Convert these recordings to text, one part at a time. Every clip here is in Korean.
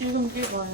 지금 찍어요?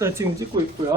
네, 지금 찍고 있고요.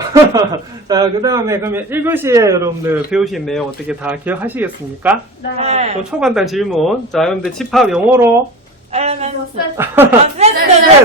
자, 그 다음에 그러면 1교시에 여러분들 배우신 내용 어떻게 다 기억하시겠습니까? 네. 또 초간단 질문. 자, 여러분들 집합 영어로 엘레멘트. 셋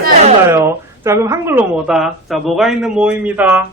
맞나요? 자, 그럼 한글로 뭐다? 자, 뭐가 있는 모임이다?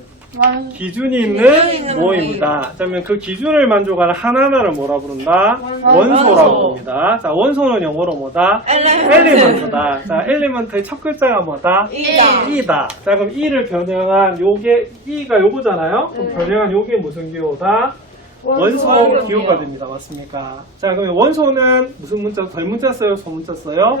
기준이 있는 모임이다. 자, 그러면 그 기준을 만족하는 하나하나를 뭐라 부른다? 원소라고 부릅니다. 자, 원소는 영어로 뭐다? 엘리먼트다. 자, 엘리먼트의 첫 글자가 뭐다? 이다. 자, 그럼 이를 변형한 요게 이가 요거잖아요? 그럼 변형한 요게 무슨 기호다? 원소 기호가 됩니다. 맞습니까? 자, 그러면 원소는 무슨 문자? 대문자 써요? 소문자 써요?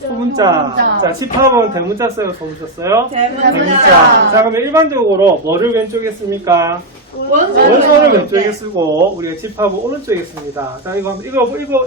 소문자. 자, 집합은 대문자 써요? 소문자 써요? 대문자. 자, 그러면 일반적으로 뭐를 왼쪽에 씁니까? 원소를 왼쪽에 쓰고 우리가 집합은 오른쪽에 씁니다. 자, 이거 한번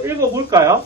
읽어볼까요?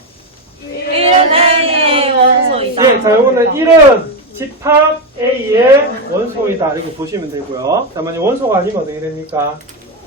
1은 원소이다. 네, 자, 요거는 1은 집합 A의 원소이다. 이렇게 보시면 되고요. 자, 만약 원소가 아니면 어떻게 됩니까?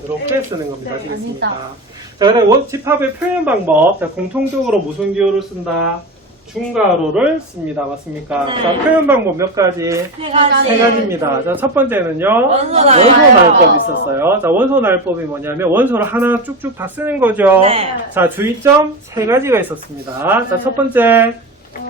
이렇게 쓰는 겁니다. 아시겠습니까? 자, 그다음 집합의 표현 방법. 자, 공통적으로 무슨 기호를 쓴다? 중괄호를 씁니다. 맞습니까? 네. 자, 표현 방법 몇 가지? 세 가지. 세 가지입니다. 자, 첫 번째는요. 원소 날법이 있었어요. 자, 원소 날법이 뭐냐면 원소를 하나 쭉쭉 다 쓰는 거죠. 네. 자, 주의점 세 가지가 있었습니다. 자, 첫 번째. 1,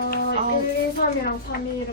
2, 3이랑 3, 1은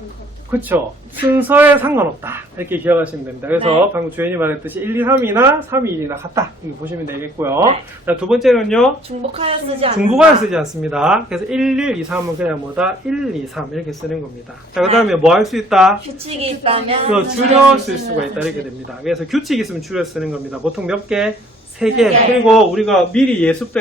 그쵸. 순서에 상관없다. 이렇게 기억하시면 됩니다. 그래서 네. 방금 주연이 말했듯이 1, 2, 3이나 3, 2, 1이나 같다. 이렇게 보시면 되겠고요. 네. 자, 두 번째는요. 중복하여 쓰지 않는다. 중복하여 쓰지 않습니다. 그래서 1, 1, 2, 3은 그냥 뭐다? 1, 2, 3 이렇게 쓰는 겁니다. 자, 그 다음에 뭐 할 수 있다? 규칙이 있다면 그 줄여 쓸 수가 있다. 이렇게 됩니다. 그래서 규칙이 있으면 줄여 쓰는 겁니다. 보통 몇 개? 3개. 개. 그리고 우리가 미리 예습도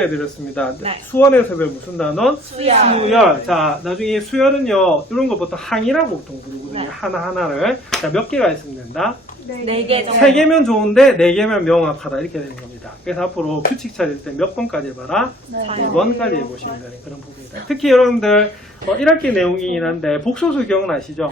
해드렸습니다. 네. 수원에서 배운 무슨 단어? 수열. 자, 나중에 수열은요, 이런 거 보통 항이라고 보통 부르거든요. 네. 하나하나를. 자, 몇 개가 있으면 된다? 4개 정도. 3개면 좋은데 4개면 명확하다. 이렇게 되는 겁니다. 그래서 앞으로 규칙 찾을 때 몇 번까지 해봐라? 2번까지 해보시면 되는 그런 부분이다. 특히 여러분들 1학기 내용이긴 한데 복소수 기억나시죠?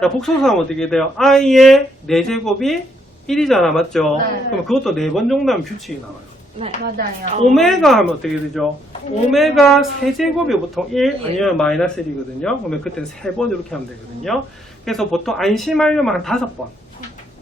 자, 복소수 하면 어떻게 돼요? i의 4제곱이 1이잖아. 맞죠? 네. 그럼 그것도 4번 정도 하면 규칙이 나와요. 네. 맞아요. 오메가 하면 어떻게 되죠? 오메가 세제곱이 보통 1 아니면 마이너스 1이거든요. 그러면 그때는 3번 이렇게 하면 되거든요. 그래서 보통 안심하려면 한 5번.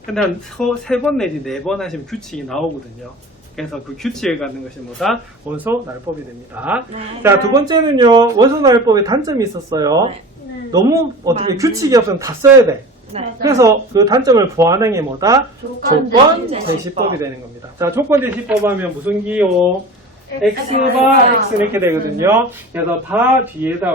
근데 한 3번 내지 4번 하시면 규칙이 나오거든요. 그래서 그 규칙을 갖는 것이 뭐다? 원소 날법이 됩니다. 네. 자, 두 번째는요. 원소 날법에 단점이 있었어요. 네. 너무 어떻게 많이. 규칙이 없으면 다 써야 돼. 네. 그래서 그 단점을 보완한 게 뭐다? 조건 제시법. 제시법이 되는 겁니다. 자, 조건 제시법 하면 무슨 기호? X바 X 이렇게 되거든요. 그래서 바 뒤에다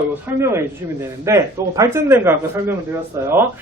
이거 설명을 해주시면 되는데 또 발전된 거 아까 설명을 드렸어요.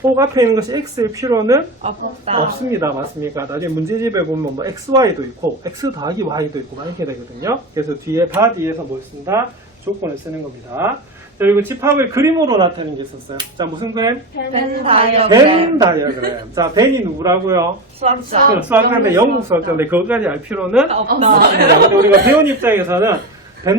꼭 앞에 있는 것이 X일 필요는 없다. 없습니다. 맞습니까? 나중에 문제집에 보면 뭐 XY도 있고 X 더하기 Y도 있고 막 이렇게 되거든요. 그래서 뒤에 바 뒤에서 뭘 쓴다? 조건을 쓰는 겁니다. 자, 그리고 집합을 그림으로 나타내는 게 있었어요. 자, 무슨 그림? 벤 다이어그램. 벤 다이어그램. 자, 벤이 누구라고요? 수학자. 수학자인데 영국 수학자인데 그것까지 알 필요는 없다. 없습니다. 근데 우리가 배운 입장에서는 벤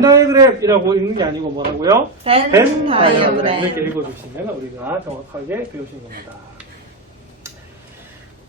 다이어그램이라고 읽는 게 아니고 뭐라고요? 벤 벤 다이어그램 다이어그램. 이렇게 읽어주시면 우리가 정확하게 배우신 겁니다.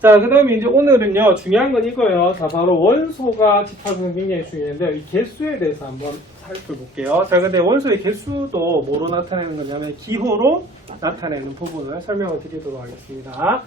자, 그 다음에 이제 오늘은요, 중요한 건 이거예요. 자, 바로 원소가 집합은 굉장히 중요한데요. 이 개수에 대해서 한번 살펴볼게요. 자, 근데 원소의 개수도 뭐로 나타내는 거냐면 기호로 나타내는 부분을 설명을 드리도록 하겠습니다.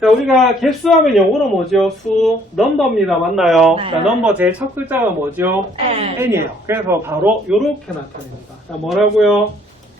자, 우리가 개수하면 영어로 뭐죠? 넘버입니다. 맞나요? 네. 자, 넘버 제일 첫 글자가 뭐죠? n이에요. 그래서 바로 요렇게 나타냅니다. 자, 뭐라고요?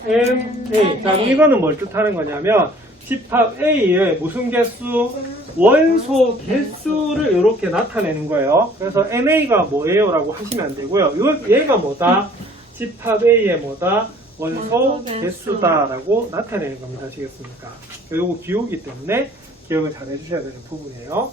n. 자, 그럼 이거는 뭘 뜻하는 거냐면 집합 A의 무슨 개수? 원소 개수를 이렇게 나타내는 거예요. 그래서 NA가 뭐예요? 라고 하시면 안 되고요. 얘가 뭐다? 집합 A의 뭐다? 원소 개수다라고 나타내는 겁니다. 아시겠습니까? 요거 기호이기 때문에 기억을 잘 해주셔야 되는 부분이에요.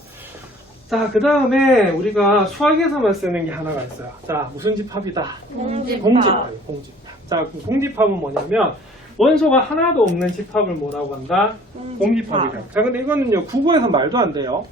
자, 그 다음에 우리가 수학에서만 쓰는 게 하나가 있어요. 자, 무슨 집합이다? 공집합이에요. 공집합. 자, 공집합은 뭐냐면 원소가 하나도 없는 집합을 뭐라고 한다? 공집합이다. 자, 근데 이거는요, 국어에서 말도 안 돼요.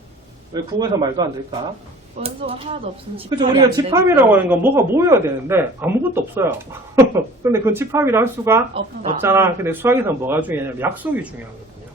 왜 국어에서 말도 안 될까? 원소가 하나도 없으면 집합이 그죠? 우리가 안 집합이라고 하는 건 뭐가 모여야 되는데 아무것도 없어요. 근데 그건 집합이라 할 수가 없다. 없잖아. 근데 수학에서는 뭐가 중요하냐면 약속이 중요하거든요.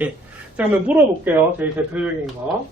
예. 자, 그러면 물어볼게요. 제일 대표적인 거.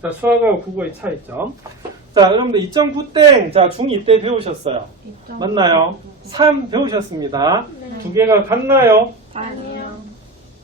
자, 수학하고 국어의 차이점. 자, 여러분들 2.9땡, 자, 중2 때 배우셨어요. 맞나요? 3 배우셨습니다. 두 개가 같나요? 아니요.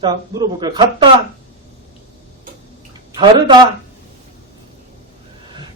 자, 물어볼까요? 같다? 다르다?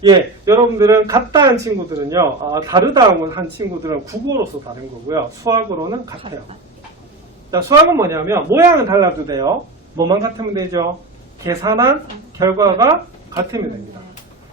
예, 여러분들은 같다 한 친구들은요, 다르다 한 친구들은 국어로서 다른 거고요. 수학으로는 같아요. 자, 수학은 뭐냐면, 모양은 달라도 돼요. 뭐만 같으면 되죠? 계산한 결과가 같으면 됩니다.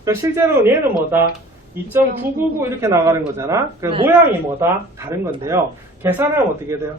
그러니까 실제로는 얘는 뭐다? 2.999 이렇게 나가는 거잖아? 그 네. 모양이 뭐다? 다른 건데요. 계산하면 어떻게 돼요?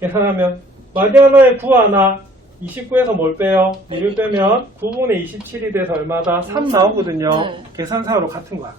계산하면 마디 하나에 9 하나 29에서 뭘 빼요? 1을 빼면 9분의 27이 돼서 얼마다? 3 나오거든요. 네. 계산상으로 같은 거야.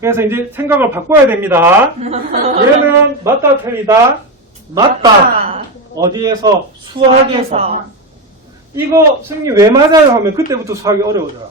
그래서 이제 생각을 바꿔야 됩니다. 얘는 맞다 틀리다? 맞다. 어디에서? 수학에서. 이거 선생님 왜 맞아요? 하면 그때부터 수학이 어려워져요.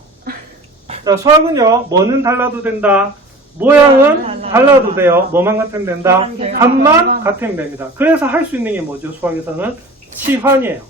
자, 수학은요, 뭐는 달라도 된다. 모양은 달라도 돼요. 뭐만 같으면 된다. 값만 같으면 됩니다. 그래서 할 수 있는 게 뭐죠? 수학에서는 치환이에요.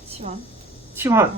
치환.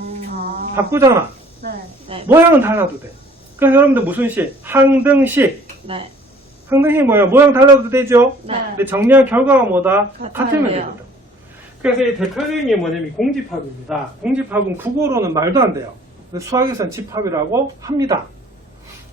바꾸잖아. 네. 모양은 달라도 돼. 그래서 여러분들 무슨 식? 항등식. 네. 항등식이 뭐예요? 모양 달라도 되죠? 네. 근데 정리한 결과가 뭐다? 같으면 돼요. 되거든. 그래서 이 대표적인 게 뭐냐면 공집합입니다. 공집합은 국어로는 말도 안 돼요. 수학에서는 집합이라고 합니다.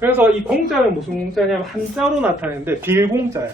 그래서 이 공자는 무슨 공자냐면 한자로 나타내는데 빌공자예요.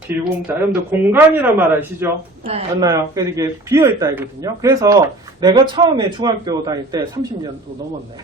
빌공자. 여러분들 공간이란 말 아시죠? 네. 맞나요? 그래서 이게 비어있다 이거든요. 그래서 내가 처음에 중학교 다닐 때 30년도 넘었네.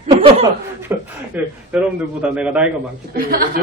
예, 여러분들보다 내가 나이가 많기 때문에 그죠?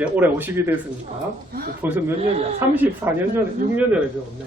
예, 올해 50이 됐으니까 벌써 몇 년이야? 34년 전에 6년 전에 배웠네.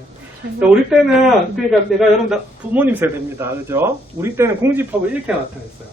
우리 때는 그러니까 내가 여러분들 부모님 세대입니다. 그죠? 우리 때는 공집합을 이렇게 나타냈어요.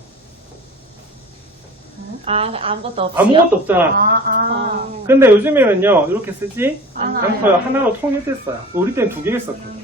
아무것도 없어요. 아무것도 없잖아. 근데 요즘에는요 이렇게 쓰지 않고요. 하나로 통일됐어요. 우리 때는 두 개 있었거든요.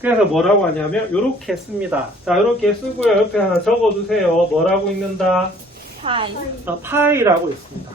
그래서 뭐라고 하냐면 이렇게 씁니다. 자, 이렇게 쓰고요. 옆에 하나 적어주세요. 뭐라고 있는다? 파이. 파이라고 있습니다.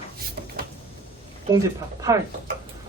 공집합 파이.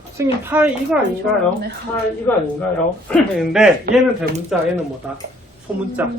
선생님 파이 이거 아닌가요? 파이 이거 아닌가요? 근데 얘는 대문자, 얘는 뭐다? 소문자.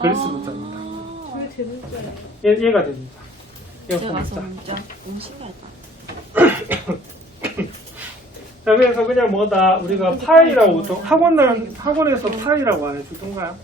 그리스 문자입니다. 얘가 대문자. 얘가 제가 소문자. 진짜 너무 신기하다. 자, 그래서 그냥 뭐다? 우리가 파이라고 보통 학원에서 파이라고 안 해주던가요?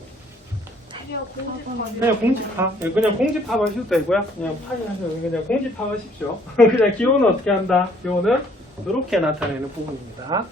그냥 공집합. 예, 그냥 공집합 하셔도 되고요. 그냥 파이 하셔도 되고 그냥 공집합 하십시오. 그냥 기호는 어떻게 한다? 기호는 이렇게 나타내는 부분입니다.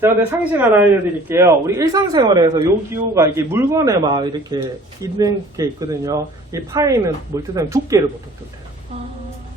자, 근데 상식 하나 알려드릴게요. 우리 일상생활에서 요 기호가 이게 물건에 막 이렇게 있는 게 있거든요. 이 파이는 뭘 뜻하면 두께를 보통 뜻해요.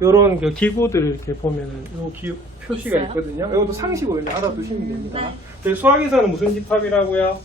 요런 그 기구들 이렇게 보면은 요 기호 표시가 있어요? 있거든요. 이것도 상식으로 그냥 알아두시면 됩니다. 근데 수학에서는 무슨 집합이라고요?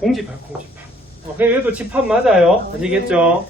공집합. 얘도 집합 맞아요. 아시겠죠?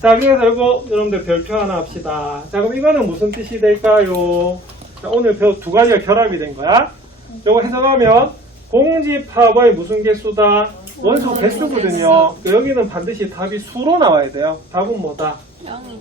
자, 그래서 이거 여러분들 별표 하나 합시다. 자, 그럼 이거는 무슨 뜻이 될까요? 자, 오늘 두 가지가 결합이 된 거야. 이거 해석하면 공집합의 무슨 개수다? 원소 개수거든요. 여기는 반드시 답이 수로 나와야 돼요. 답은 뭐다?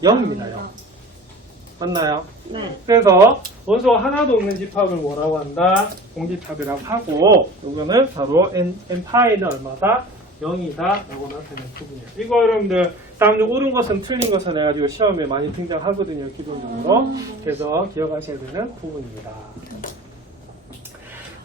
0입니다. 0. 맞나요? 네. 그래서 원소가 하나도 없는 집합을 뭐라고 한다? 공집합이라고 하고 이거는 바로 n파이는 얼마다? 0이다 라고 나타내는 부분이에요. 이거 여러분들 다음 중 옳은 것은 틀린 것은 해가지고 시험에 많이 등장하거든요. 기본적으로. 그래서 기억하셔야 되는 부분입니다.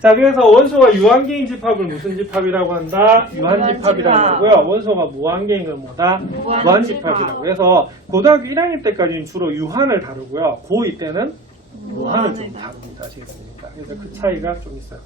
자, 그래서 원소가 유한계인 집합을 무슨 집합이라고 한다? 유한집합이라고 하고요. 원소가 무한계인은 뭐다? 무한집합이라고. 그래서 고등학교 1학년 때까지는 주로 유한을 다루고요. 고2 때는 무한을 좀 다룹니다. 아시겠습니까? 그래서 그 차이가 좀 있어요.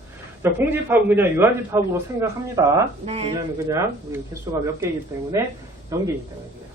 자, 공집합은 그냥 유한집합으로 생각합니다. 네. 왜냐하면 그냥 우리 개수가 몇 개이기 때문에 0개이기 때문에 그래요.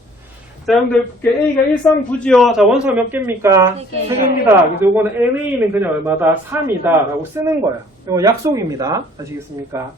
자, 여러분들 A가 1, 3, 9지요. 자, 원소 몇 개입니까? 3개입니다. 그래서 이거는 NA는 그냥 얼마다? 3이다 라고 쓰는 거예요. 이거 약속입니다. 아시겠습니까?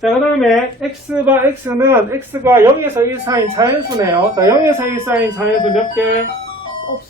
자, 그 다음에 X바 X는 X가 0에서 1 사이인 자연수네요. 자, 0에서 1 사이인 자연수 몇 개?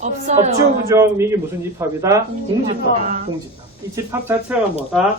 없어요. 없죠, 그죠? 그럼 이게 무슨 집합이다? 공집합. 공집합. 이 집합 자체가 뭐다?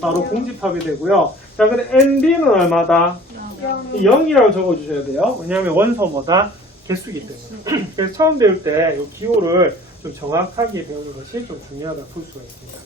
바로 공집합이 되고요. 자, 근데 NB는 얼마다? 0이라고 적어주셔야 돼요. 왜냐하면 원소 뭐다? 개수이기 때문에. 그래서 처음 배울 때 이 기호를 좀 정확하게 배우는 것이 좀 중요하다 볼 수가 있습니다.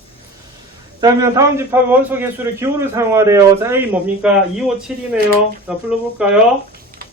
자, 그러면 다음 집합 원소 개수를 기호를 사용하래요. 자, A 뭡니까? 2, 5, 7이네요. 자, 불러볼까요?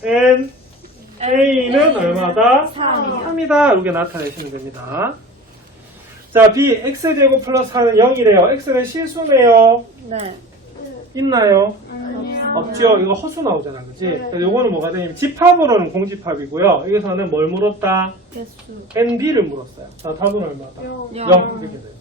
N, A는 얼마다? 3이다. 이렇게 나타내시면 됩니다. 자, B, X제곱 플러스 4는 0이래요. X는 실수네요. 네. 있나요? 아니요. 없죠. 이거 허수 나오잖아, 그지? 네. 그래서 요거는 뭐가 되냐면 집합으로는 공집합이고요. 여기서는 뭘 물었다? 개수. ND를 물었어요. 자, 답은 얼마다? 0. 0 이렇게 돼요.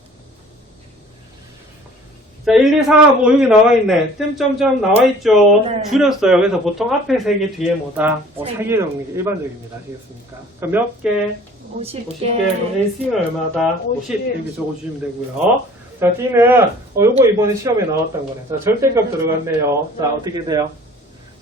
자, 1, 2, 3, 5, 6이 나와 있네. 점점점 나와 있죠. 네. 줄였어요. 그래서 보통 앞에 3개, 뒤에 뭐다? 세 3개 정도 게 일반적입니다. 아시겠습니까? 그럼 몇 개? 50개. 50개. 그럼 NC는 얼마다? 50. 50. 이렇게 적어주시면 되고요. 자, D는 요거 이번에 시험에 나왔던 거네. 자, 절대값 들어갔네요. 자, 어떻게 돼요?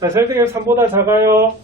자, 절대값 3보다 작아요.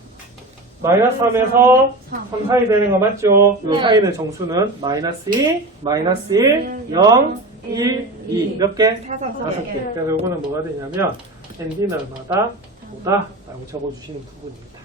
마이너스 3에서 3 사이 되는 거 맞죠? 요 네. 사이는 정수는 마이너스 2, 마이너스 1, 0, 1, 2. 몇 개? 5개. 그래서 요거는 뭐가 되냐면 ND는 얼마다? 뭐다? 라고 적어주시는 부분입니다.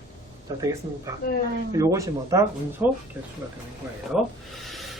자, 되겠습니까? 네. 요것이 뭐다? 운소 개수가 되는 거예요.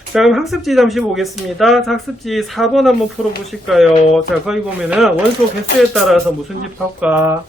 자, 그럼 학습지 잠시 보겠습니다. 자, 학습지 4번 한번 풀어보실까요? 자, 거기 보면은 원소 개수에 따라서 무슨 집합과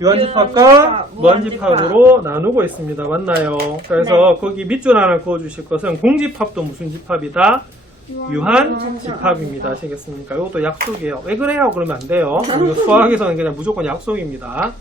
유한집합과 무한집합으로 나누고 있습니다. 맞나요? 그래서 거기 밑줄 하나 그어주실 것은 공집합도 무슨 집합이다? 유한집합입니다. 아시겠습니까? 이것도 약속이에요. 왜 그래요? 그러면 안 돼요. 이거 수학에서는 그냥 무조건 약속입니다.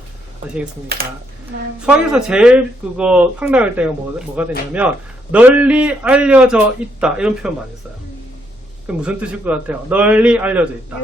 아시겠습니까? 수학에서 제일 그거 황당할 때가 뭐가 되냐면 널리 알려져 있다 이런 표현 많이 써요. 그럼 무슨 뜻일 것 같아요? 널리 알려져 있다.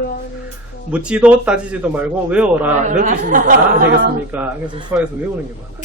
묻지도 따지지도 말고 외워라 이런 뜻입니다. 아시겠습니까? 그래서 수학에서 외우는 게 많아요.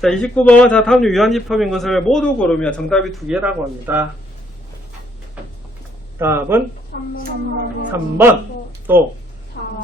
자, 29번. 자, 다음 중 유한집합인 것을 모두 고르면 정답이 2개라고 합니다. 답은 3번 또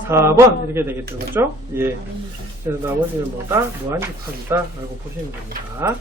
4번 이렇게 되겠죠, 그렇죠? 예. 그래서 나머지는 뭐다? 무한집합이다 라고 보시면 됩니다.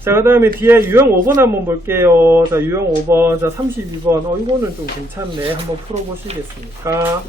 자, 그 다음에 뒤에 유형 5번 한번 볼게요. 자, 유형 5번. 자, 32번. 이거는 좀 괜찮네. 한번 풀어보시겠습니까?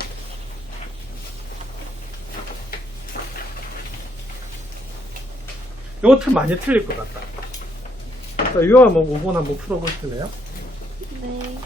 요거 많이 틀릴 것 같다. 자, 유형 5번 한번 풀어보실래요? 네.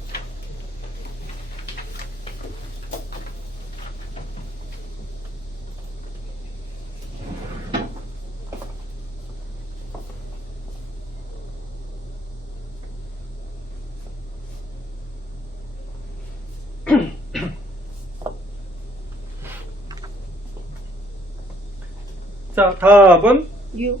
자, 답은 6.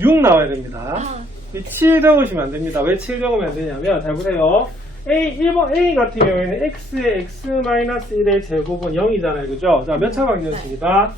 6 나와야 됩니다. 아, 7 적으시면 안 됩니다. 왜 7 적으면 안 되냐면, 잘 보세요. 1번 A 같은 경우에는 x의 x-1의 제곱은 0이잖아요. 그죠? 자, 몇 차 방정식이다?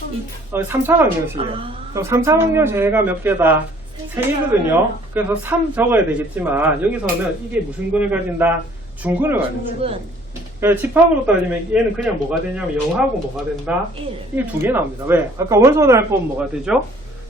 3차 방정식이에요. 그럼 3차 방정식가 몇 개다? 3개거든요. 그래서 3 적어야 되겠지만, 여기서는 이게 무슨 근을 가진다? 중근을 가진다. 중근. 그래서 집합으로 따지면 얘는 그냥 뭐가 되냐면 0하고 뭐가 된다? 1. 1 두 개 나옵니다. 왜? 아까 원소는 할 번 뭐가 되죠?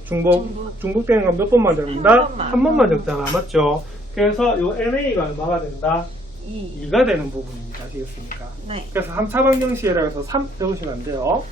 중복되는 건 몇 번만 적는다? 한 번만 적잖아. 맞죠? 그래서 요 NA가 얼마가 된다? 2. 2가 되는 부분입니다. 아시겠습니까? 네. 그래서 3차 방정식이라 해서 3 적으시면 안 돼요.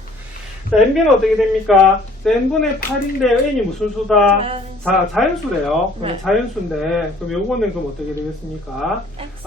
자, NB는 어떻게 됩니까? 자, N분의 8인데 N이 무슨 수다? 자연수래요. 그럼 네. 자연수인데, 그럼 요거는 그럼 어떻게 되겠습니까?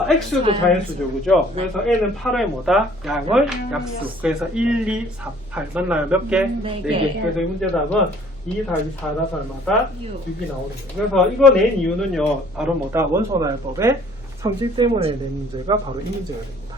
X도 자연수죠. 그죠? 그래서 N은 8의 뭐다? 양을 약수. 그래서 1, 2, 4, 8. 맞나요? 몇 개? 네 4개. 개. 그래서 이 문제 답은 2 더하기 4 다서 얼마다? 6. 6이 나오는 거예요. 그래서 이거 낸 이유는요, 바로 뭐다? 원소날법의 성질 때문에 낸 문제가 바로 이 문제가 됩니다.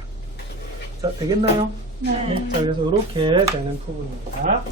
자, 되겠나요? 네. 자, 그래서 이렇게 되는 부분입니다.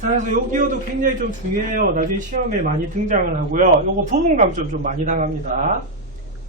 자, 그래서 요 기호도 굉장히 좀 중요해요. 나중에 시험에 많이 등장을 하고요. 요거 부분감점 좀 많이 당합니다.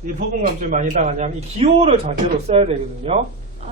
이 부분감점 많이 당하냐면 이 기호를 자체로 써야 되거든요.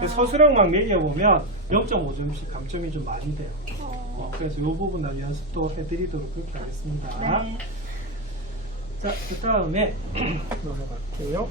서술형만 매겨보면 0.5점씩 감점이 좀 많이 돼요. 그래서 요 부분 나중에 연습도 해드리도록 그렇게 하겠습니다. 네. 자, 그 다음에 넘어갈게요.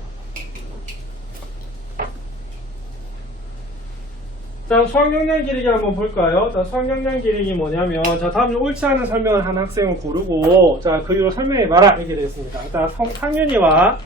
자, 수학영양 기리기 한번 볼까요? 자, 수학영양 기리기 뭐냐면, 자, 다음 옳지 않은 설명을 한 학생을 고르고, 자, 그 이유로 설명해봐라. 이렇게 되었습니다. 자, 상윤이와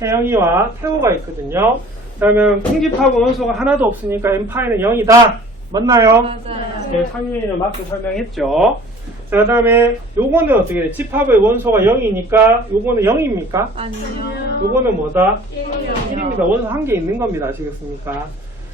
태영이와 태호가 있거든요. 그러면 공집합은 원소가 하나도 없으니까 n파이는 0이다. 맞나요? 맞아요. 네, 상윤이는 맞게 설명했죠. 자, 그 다음에 요거는 어떻게 돼? 집합의 원소가 0이니까 요거는 0입니까? 아니요. 요거는 뭐다? 1입니다. 원소 한 개 있는 겁니다. 아시겠습니까?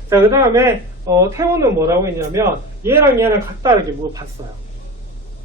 자, 그 다음에 태호는 뭐라고 했냐면 얘랑 얘랑 같다 이렇게 물어봤어요.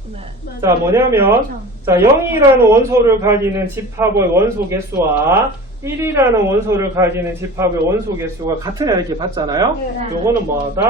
네. 자, 뭐냐면, 자, 0이라는 원소를 가지는 집합의 원소 개수와 1이라는 원소를 가지는 집합의 원소 개수가 같은 애 이렇게 봤잖아요? 네. 요거는 뭐하다?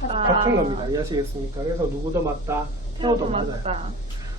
맞다. 같은 겁니다. 이해하시겠습니까? 그래서 누구도 맞다? 태호도 맞아요. 맞다.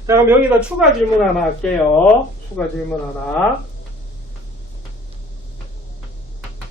자, 그럼 여기다 추가 질문 하나 할게요. 추가 질문 하나.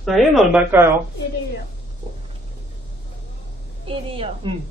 자, 얘는 얼마일까요? 1이요. 1이요.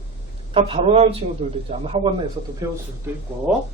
다 바로 나온 친구들도 있죠. 아마 학원에서도 배울 수도 있고.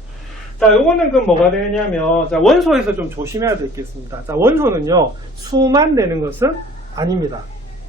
자, 요거는 그럼 뭐가 되냐면, 자, 원소에서 좀 조심해야 될 게 있습니다. 자, 원소는요, 수만 내는 것은 아닙니다.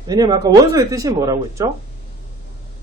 왜냐면 아까 원소의 뜻이 뭐라고 했죠?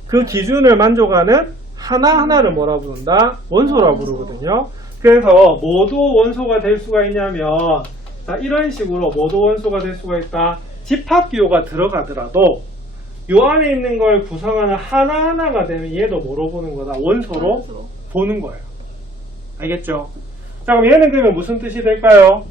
그 기준을 만족하는 하나하나를 뭐라 부른다? 원소라고 부르거든요. 그래서 모두 원소가 될 수가 있냐면, 자, 이런 식으로 모두 원소가 될 수가 있다. 집합기호가 들어가더라도 요 안에 있는 걸 구성하는 하나하나가 되면 얘도 뭐로 보는 거다? 원소로 보는 거예요. 알겠죠? 자, 그럼 얘는 그러면 무슨 뜻이 될까요?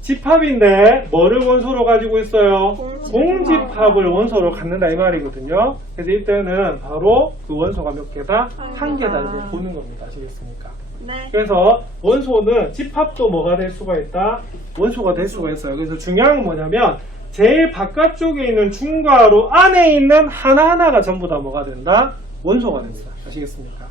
집합인데 뭐를 원소로 가지고 있어요? 공집합을 원소로 갖는다 이 말이거든요. 그래서 이때는 바로 그 원소가 몇 개다? 한 개다 이렇게 보는 겁니다. 아시겠습니까? 네. 그래서 원소는 집합도 뭐가 될 수가 있다? 원소가 될 수가 있어요. 그래서 중요한 건 뭐냐면 제일 바깥쪽에 있는 중괄호 안에 있는 하나하나가 전부 다 뭐가 된다? 원소가 된다. 아시겠습니까?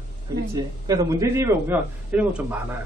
알겠지? 그래서 문제집에 보면 이런 거 좀 많아요.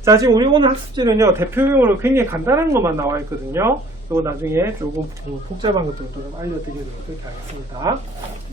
자, 지금 우리 오늘 학습지는요, 대표용으로 굉장히 간단한 것만 나와 있거든요. 이거 나중에 조금 복잡한 것들도 좀 알려드리도록 그렇게 하겠습니다.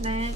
네.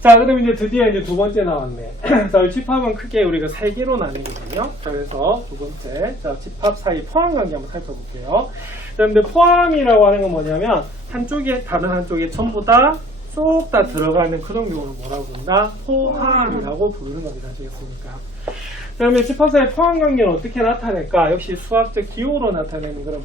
자, 그럼 이제 드디어 이제 두 번째 나왔네. 자, 집합은 크게 우리가 세 개로 나뉘거든요. 자, 그래서 두 번째, 자, 집합 사이 포함 관계 한번 살펴볼게요. 자, 근데 포함이라고 하는 건 뭐냐면, 한쪽에, 다른 한쪽에 전부 다 쏙 다 들어가는 그런 경우를 뭐라고 부른다? 포함이라고 부르는 겁니다. 아시겠습니까? 자, 그러면 집합 사이 포함 관계는 어떻게 나타낼까? 역시 수학적 기호로 나타내는 그런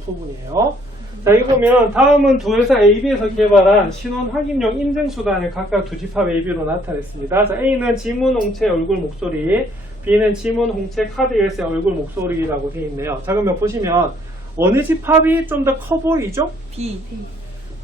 부분이에요. 자, 이거 보면 다음은 두 회사 AB에서 개발한 신원 확인용 인증 수단을 각각 두 집합 AB로 나타냈습니다. 자, A는 지문, 홍채, 얼굴, 목소리, B는 지문, 홍채, 카드 열쇠, 얼굴, 목소리라고 되어 있네요. 자, 그러면 보시면 어느 집합이 좀 더 커 보이죠? B.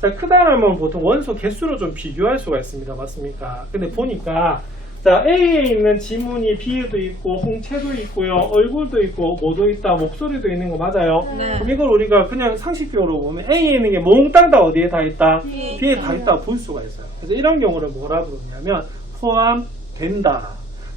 자, 크다라면 보통 원소 개수로 좀 비교할 수가 있습니다. 맞습니까? 근데 보니까 자, A에 있는 지문이 B에도 있고 홍채도 있고요, 얼굴도 있고 뭐도 있다, 목소리도 있는 거 맞아요? 네. 그럼 이걸 우리가 그냥 상식적으로 보면 A에 있는 게 몽땅 다 어디에 다 있다? B에 B에 다 있다 볼 수가 있어요. 그래서 이런 경우를 뭐라 부르냐면 포함된다.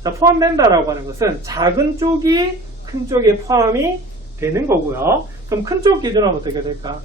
자, 포함된다라고 하는 것은 작은 쪽이 큰 쪽에 포함이 되는 거고요. 그럼 큰 쪽 기준으로 어떻게 될까?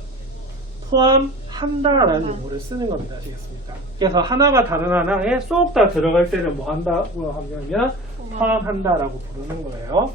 포함한다라는 용어를 쓰는 겁니다. 아시겠습니까? 그래서 하나가 다른 하나에 쏙 다 들어갈 때는 뭐 한다고 하면 포함한다라고 부르는 거예요.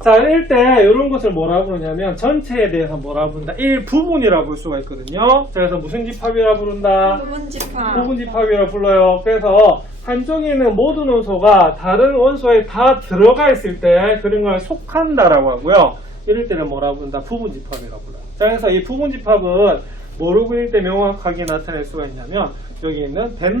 자, 이럴 때 이런 것을 뭐라 부르냐면 전체에 대해서 뭐라 부른다? 일부분이라 볼 수가 있거든요. 자, 그래서 무슨 집합이라 부른다? 부분 집합. 부분 집합이라 불러요. 그래서 한쪽에 있는 모든 원소가 다른 원소에 다 들어가 있을 때 그런 걸 속한다라고 하고요. 이럴 때는 뭐라 부른다? 부분 집합이라고 불러요. 자, 그래서 이 부분 집합은 뭐로 그릴 때 명확하게 나타낼 수가 있냐면 여기 있는 벤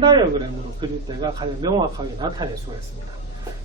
다이어그램으로 그릴 때가 가장 명확하게 나타낼 수가 있습니다.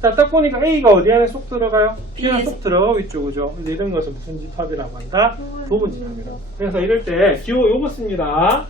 자, 딱 보니까 A가 어디 안에 쏙 들어가요? B 안에 쏙 들어가고 있죠, 그죠? 근데 이런 것은 무슨 집합이라고 한다? 부분 집합이라고. 그래서 이럴 때 기호 요거 씁니다.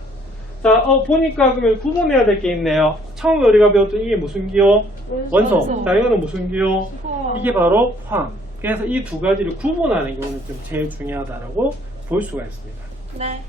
자, 보니까 그러면 구분해야 될 게 있네요. 처음에 우리가 배웠던 이게 무슨 기호? 원소. 원소. 자, 이거는 무슨 기호? 포함. 이게 바로 포함. 그래서 이 두 가지를 구분하는 경우는 좀 제일 중요하다라고 볼 수가 있습니다. 네.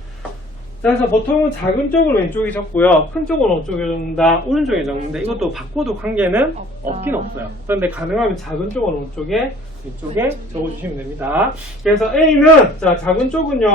자, 그래서 보통은 작은 쪽을 왼쪽에 적고요. 큰 쪽은 오른쪽에 적는다. 오른쪽에 적는데 이것도 바꿔도 관계는 없긴 없어요. 그런데 가능하면 작은 쪽은 오른쪽에, 왼쪽에 적어주시면 됩니다. 그래서 A는, 자, 작은 쪽은요,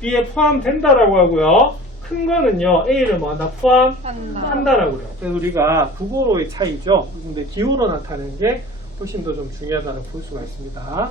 B에 포함된다라고 하고요. 큰 거는요, A를 뭐 한다? 포함한다라고 그래요. 그래서 우리가 국어로의 차이죠. 근데 기호로 나타내는 게 훨씬 더 좀 중요하다고 볼 수가 있습니다.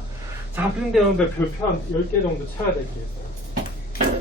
자, 그런데 여러분들 별표 한 10개 정도 쳐야 될 게 있어요.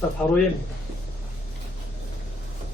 자, 바로 얘입니다.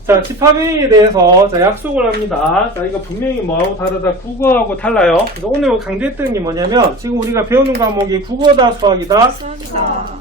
자, 집합에 대해서 자, 약속을 합니다. 자, 이거 분명히 뭐하고 다르다? 국어하고 달라요. 그래서 오늘 강조했던 게 뭐냐면 지금 우리가 배우는 과목이 국어다, 수학이다? 수학이다.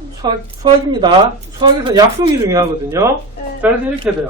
수학입니다. 수학에서 약속이 중요하거든요. 자, 그래서 이렇게 돼요.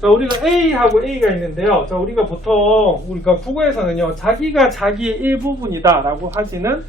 자, 우리가 A하고 A가 있는데요. 자, 우리가 보통 우리가 국어에서는요, 자기가 자기의 일부분이다 라고 하지는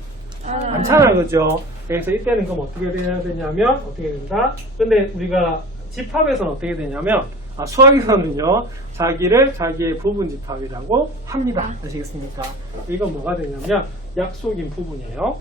않잖아요, 그죠? 그래서 이때는 그럼 어떻게 돼야 되냐면 어떻게 된다? 근데 우리가 집합에서는 어떻게 되냐면 수학에서는요, 자기를 자기의 부분집합이라고 합니다. 아시겠습니까? 이건 뭐가 되냐면 약속인 부분이에요.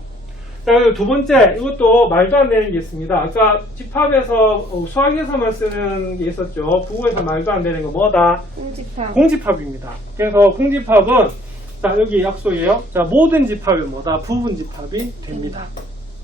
자, 그리고 두 번째, 이것도 말도 안 되는 게 있습니다. 아까 집합에서, 수학에서만 쓰는 게 있었죠. 국어에서 말도 안 되는 거 뭐다? 공집합. 공집합입니다. 그래서 공집합은, 자, 여기 약속이에요. 자, 모든 집합이 뭐다? 부분집합이 됩니다.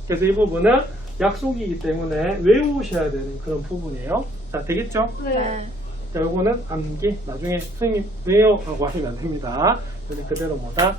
그래서 이 부분은 약속이기 때문에 외우셔야 되는 그런 부분이에요. 자, 되겠죠? 네. 자, 요거는 암기, 나중에 선생님 왜요? 라고 하시면 안 됩니다. 여기 그대로 뭐다?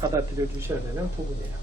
받아들여 주셔야 되는 부분이에요.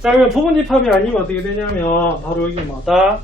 자, 그러면 부분집합이 아니면 어떻게 되냐면, 바로 여기 뭐다?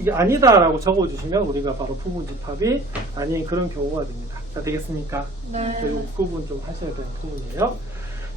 이게 아니다 라고 적어주시면 우리가 바로 부분집합이 아닌 그런 경우가 됩니다. 자, 되겠습니까? 네. 이 부분 좀 하셔야 되는 부분이에요.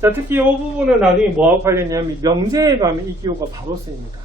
자, 특히 이 부분은 나중에 뭐하고 관련이냐면, 명제에 가면 이 기호가 바로 쓰입니다.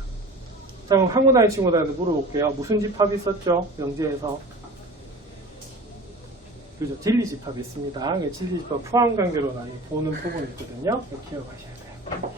자, 그럼 한국 다니는 친구들한테 물어볼게요. 무슨 집합이 있었죠? 명제에서. 그죠? 진리집합이 있습니다. 진리집합 포함관계로 나중에 보는 부분이 있거든요. 이거 기억하셔야 돼요.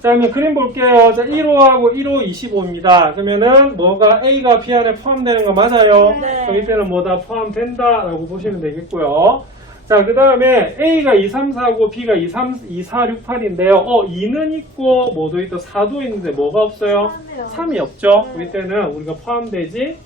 자, 그러면 그림 볼게요. 자, 1호하고 1호 25입니다. 그러면은 뭐가 A가 B 안에 포함되는 거 맞아요? 네. 그럼 이때는 뭐다 포함된다 라고 보시면 되겠고요. 자, 그 다음에 A가 2, 3, 4고 B가 2, 3, 2, 4, 6, 8인데요. 2는 있고 뭐도 있고 4도 있는데 뭐가 없어요? 3이 없죠? 이때는 우리가 포함되지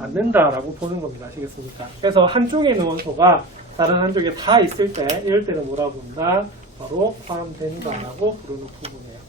않는다라고 보는 겁니다. 아시겠습니까? 그래서 한쪽에 있는 원소가 다른 한쪽에 다 있을 때 이럴 때는 뭐라고 부른다? 바로 포함된다라고 부르는 부분이에요.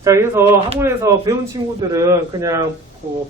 자, 그래서 학원에서 배운 친구들은 그냥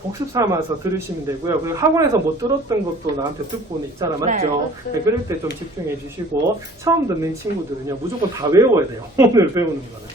복습 삼아서 들으시면 되고요. 그리고 학원에서 못 들었던 것도 나한테 듣고는 있잖아, 맞죠? 네. 네, 그럴 때 좀 집중해 주시고 처음 듣는 친구들은요, 무조건 다 외워야 돼요. 오늘 배우는 거는.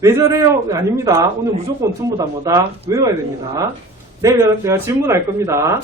왜 저래요? 아닙니다. 오늘 무조건 전부 다 뭐다? 외워야 됩니다. 내일 내가 질문할 겁니다.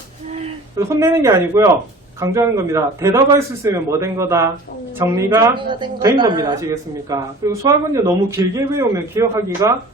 혼내는 게 아니고요. 강조하는 겁니다. 대답할 수 있으면 뭐 된 거다? 정리가 된 겁니다. 아시겠습니까? 그리고 수학은요, 너무 길게 배우면 기억하기가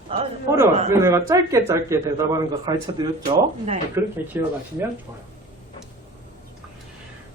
어려워요. 그래서 내가 짧게 대답하는 거 가르쳐 드렸죠? 네. 그렇게 기억하시면 좋아요.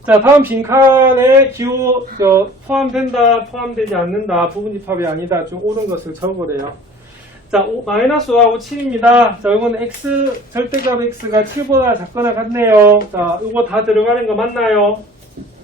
자, 다음 빈칸에 기호 포함된다, 포함되지 않는다, 부분집합이 아니다, 좀 옳은 것을 적으래요. 자, 마이너스 5하고 7입니다. 자, 이거는 x, 절대값 x가 7보다 작거나 같네요. 자, 이거 다 들어가는 거 맞나요?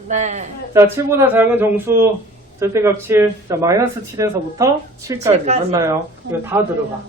네. 자, 7보다 작은 정수, 절대값 7. 자, 마이너스 7에서부터 7까지 7까지. 맞나요? 이거 다 들어가.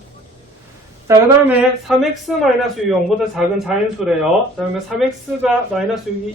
자, 그 다음에 3x 마이너스 0보다 작은 자연수래요. 자, 그러면 3x가 마이너스 6이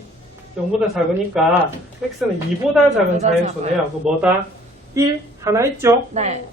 0보다 작으니까 x는 2보다 작은 자연수네요. 그 뭐다? 1 하나 있죠? 네.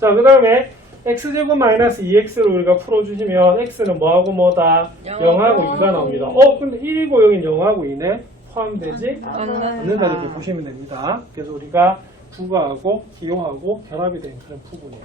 자, 그 다음에 x제곱 마이너스 2x를 우리가 풀어주시면 x는 뭐하고 뭐다? 0하고 2가 나옵니다. 근데 1이고 0이 0하고 2네? 포함되지 않는다 이렇게 보시면 됩니다. 그래서 우리가 부가하고 기호하고 결합이 된 그런 부분이에요.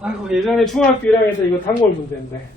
아이고, 예전에 중학교 1학년 때 이거 단골 문제인데.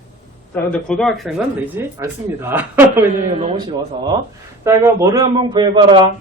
자, 근데 고등학생은 내지 않습니다. 왜냐면 너무 쉬워서. 자, 이거 뭐를 한번 구해봐라.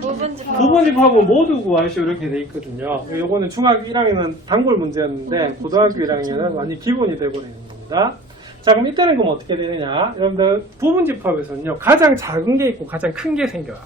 부분집합. 부분집합은 모두 구하시오 이렇게 돼 있거든요. 요거는 중학교 1학년은 단골 문제였는데 고등학교 1학년은 완전 기본이 돼버리는 겁니다. 자, 그럼 이때는 그럼 어떻게 되느냐? 여러분들 부분집합에서는요, 가장 작은 게 있고 가장 큰 게 생겨요.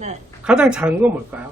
네. 가장 작은 건 뭘까요?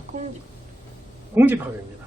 공집합입니다.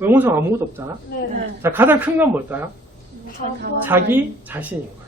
왜 원소 아무것도 없잖아? 네. 자, 가장 큰 건 뭘까요? 자기 자신인 거예요.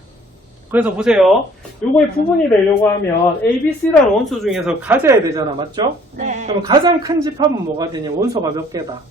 그래서 보세요. 요거의 부분이 되려고 하면 A, B, C라는 원소 중에서 가져야 되잖아. 맞죠? 네. 그럼 가장 큰 집합은 뭐가 되냐? 원소가 몇 개다?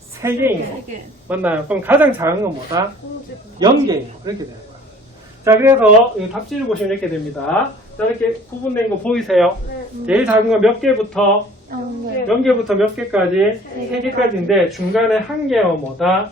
3개인 거. 3개. 맞나요? 그럼 가장 작은 건 뭐다? 0개인 거. 그렇게 되는 거예요. 자, 그래서 이 답지를 보시면 이렇게 됩니다. 자, 이렇게 구분된 거 보이세요? 제일 작은 건 몇 개부터? 0개부터 몇 개까지? 3개까지인데 중간에 한 개와 뭐다?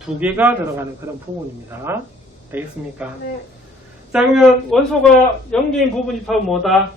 2개가 들어가는 그런 부분입니다. 되겠습니까? 네. 자, 그러면 원소가 0개인 부분집합은 뭐다?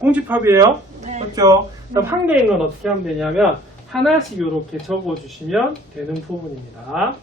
공집합이에요. 네. 맞죠? 그럼 한 개인 건 어떻게 하면 되냐면 하나씩 이렇게 적어주시면 되는 부분입니다.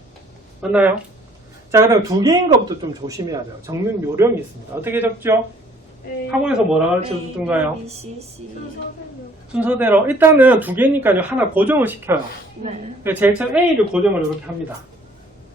맞나요? 자, 그다음 2개인 것부터 좀 조심해야 돼요. 적는 요령이 있습니다. 어떻게 적죠? 학원에서 뭐라 가르쳐 주던가요? B, C, C. 순서대로 일단은 2개니까요. 하나 고정을 시켜요. 네. 제일 처음 A를 고정을 이렇게 합니다.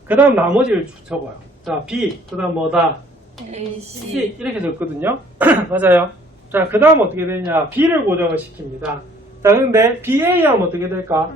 그 다음 나머지를 적어요. 자, B, 그 다음 뭐다? A, C C. 이렇게 적거든요. 맞아요. 자, 그 다음 어떻게 되냐? B를 고정을 시킵니다. 자, 그런데 BA 하면 어떻게 될까?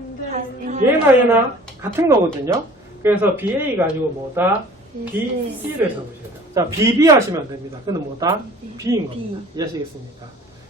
얘나 같은 거거든요. 그래서 BA가 아니고 뭐다? BC를 적으셔야 돼요. 자, BB 하시면 됩니다. 그는 뭐다? B인 겁니다. 이해하시겠습니까?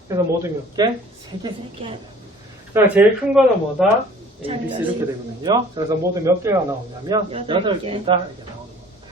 그래서 모두 몇 개? 3개. 3개. 자, 제일 큰 거는 뭐다? A, B, C 잘 이렇게 되거든요. 그래서 모두 몇 개가 나오냐면 8개. 8개다 이렇게 나오는 겁니다.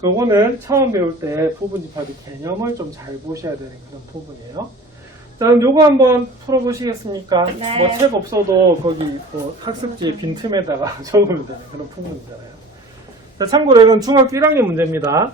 그거는 처음 배울 때 부분집합의 개념을 좀 잘 보셔야 되는 그런 부분이에요. 자, 그럼 요거 한번 풀어보시겠습니까? 네. 뭐 책 없어도 거기 뭐 학습지 빈틈에다가 적으면 되는 그런 부분이잖아요. 자, 참고로 이건 중학교 1학년 문제입니다.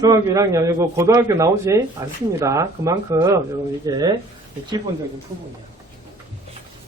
중학교 1학년, 이거 고등학교 나오지 않습니다. 그만큼 여러분 이게 기본적인 부분이에요.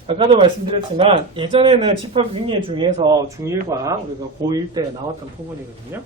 아까도 말씀드렸지만 예전에는 집합 융의 중에서 중1과 우리가 고1 때 나왔던 부분이거든요.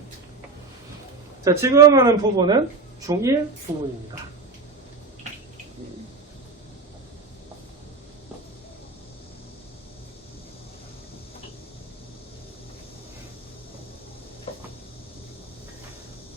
자, 지금 하는 부분은 중1 부분입니다.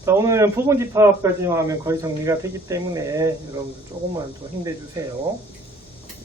자, 오늘은 부분집합까지만 하면 거의 정리가 되기 때문에 여러분들 조금만 좀 힘내주세요.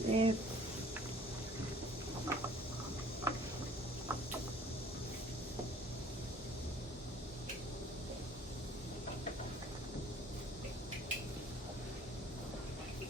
네.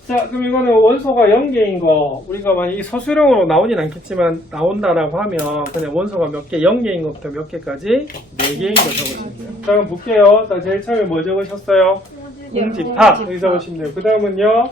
자, 그럼 이거는 원소가 0개인 거, 우리가 만약에 서술형으로 나오진 않겠지만, 나온다라고 하면, 그냥 원소가 몇 개, 0개인 것부터 몇 개까지? 4개인 거 적으시면 돼요. 자, 그럼 볼게요. 자, 제일 처음에 뭐 적으셨어요? 부분집합. 여기 적으시면 돼요. 그 다음은요,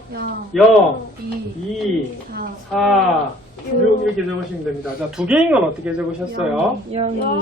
0, 2, 4, 6 이렇게 적으시면 됩니다. 자, 2개인 건 어떻게 적으셨어요?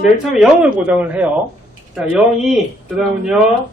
제일 처음에 0을 고정을 해요. 자, 02, 그 다음은요,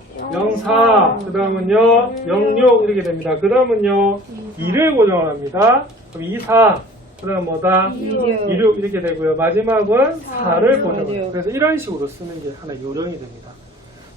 04, 그 다음은요, 06 이렇게 됩니다. 그 다음은요, 2를 고정을 합니다. 그럼 24, 그 다음 뭐다? 26 이렇게 되고요. 마지막은 4를 고정을 해요. 그래서 이런 식으로 쓰는 게 하나 요령이 됩니다.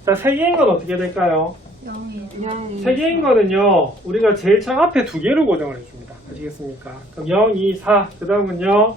자, 3개인 건 어떻게 될까요? 3개인 거는요, 우리가 제일 처음 앞에 2개를 고정을 해줍니다. 아시겠습니까? 그럼 0, 2, 4, 그 다음은요,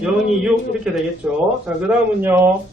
0, 2, 6 이렇게 되겠죠. 자, 그 다음은요,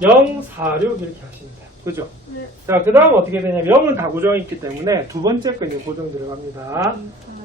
0, 4, 6 이렇게 하시면 돼요. 그죠? 네. 자, 그 다음 어떻게 되냐면 0은 다 고정이 있기 때문에 두 번째 거 이제 고정 들어갑니다.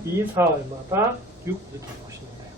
2, 4 얼마다? 6 이렇게 보시면 돼요.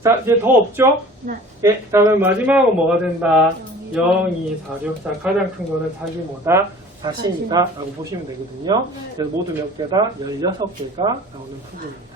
자, 이제 더 없죠? 네. 예, 자, 그럼 마지막은 뭐가 된다? 0, 2, 4, 6. 자, 가장 큰 거는 자기 뭐다? 자신이다 라고 보시면 되거든요. 그래서 모두 몇 개다? 16개가 나오는 부분입니다.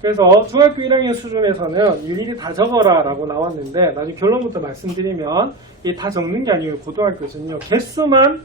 그래서 중학교 1학년 수준에서는 일일이 다 적어라 라고 나왔는데 나중에 결론부터 말씀드리면 이 다 적는 게 아니고 고등학교는요 개수만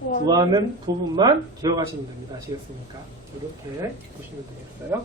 구하는 부분만 기억하시면 됩니다. 아시겠습니까? 이렇게 보시면 되겠어요.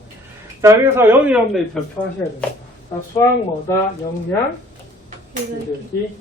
자, 그래서 여기 여러분들이 별표하셔야 됩니다. 자, 수학 뭐다? 영양 여기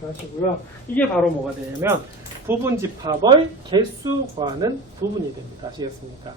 별표하시고요. 이게 바로 뭐가 되냐면 부분집합의 개수 구하는 부분이 됩니다. 아시겠습니까?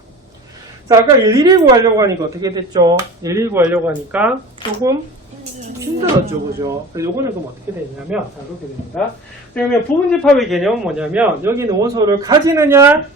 자, 아까 일일이 구하려고 하니까 어떻게 됐죠? 일일이 구하려고 하니까 조금 힘들었죠, 그죠? 그래서 요거는 그럼 어떻게 되냐면, 자, 이렇게 됩니다. 그러면 부분집합의 개념은 뭐냐면, 여기는 원소를 가지느냐,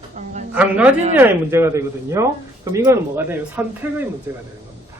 안 가지느냐의 문제가 되거든요. 그럼 이거는 뭐가 돼요? 선택의 문제가 되는 겁니다.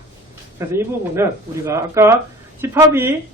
그래서 이 부분은 우리가 아까 집합이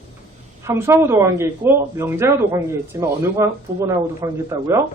함수하고도 관계 있고, 명제하고도 관계 있지만, 어느 부분하고도 관계 있다고요?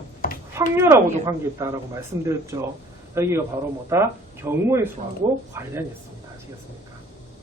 확률하고도 관계 있다라고 말씀드렸죠. 여기가 바로 뭐다? 경우의 수하고 관련이 있습니다. 아시겠습니까?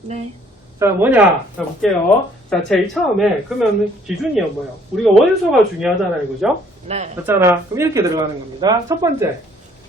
네. 자, 뭐냐? 자, 볼게요. 자, 제일 처음에, 그러면 기준이요, 뭐요? 우리가 원소가 중요하잖아요, 그죠? 네. 맞잖아. 그럼 이렇게 들어가는 겁니다. 첫 번째,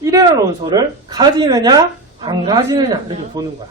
1이라는 원소를 가지느냐, 안 가지느냐, 이렇게 보는 거야.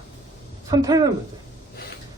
선택의 문제.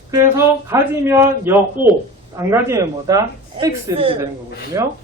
그래서, 가지면 0, 5, 안 가지면 뭐다? X 이렇게 되는 거거든요.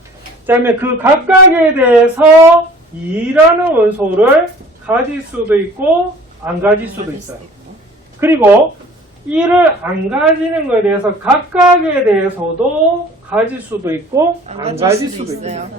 자, 그러면 그 각각에 대해서 2라는 원소를 가질 수도 있고 안 가질 수도 있어요. 그리고 1을 안 가지는 것에 대해서 각각에 대해서도 가질 수도 있고 안 가질 수도 있어요.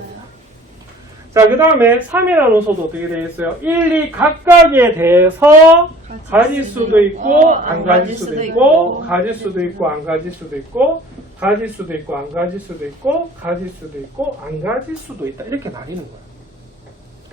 자, 그 다음에 3이라는 원소도 어떻게 되겠어요? 1, 2 각각에 대해서 가질 수도 있고 안 가질 수도 있고 가질 수도 있고 안 가질 수도 있고 가질 수도 있고 안 가질 수도 있고 가질 수도 있고 안 가질 수도 있다. 이렇게 나뉘는 거예요.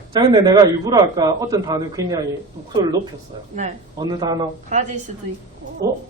자, 근데 내가 일부러 아까 어떤 단어 굉장히 목소리를 높였어요. 네. 어느 단어? 가질 수도 있고.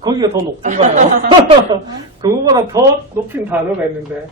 거기가 더 높은가요? 그거보다 더 높인 단어가 있는데.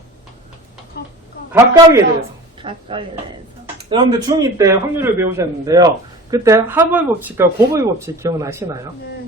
각각에 대해서. 각각에 대해서. 여러분들 중2 때 확률을 배우셨는데요. 그때 합의 법칙과 곱의 법칙 기억나시나요? 네.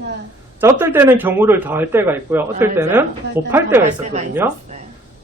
자, 어떨 때는 경우를 더할 때가 있고요. 어떨 때는 곱할 때가 있었거든요.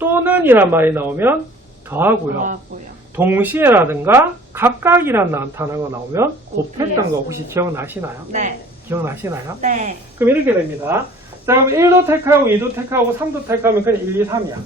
또는 이란 말이 나오면 더하고요. 더하고요. 동시에라든가 각각이란 단어가 나오면 곱했던 거 혹시 기억나시나요? 네. 기억나시나요? 네. 그럼 이렇게 됩니다. 자, 그럼 1도 택하고 2도 택하고 3도 택하면 그냥 1, 2, 3이야.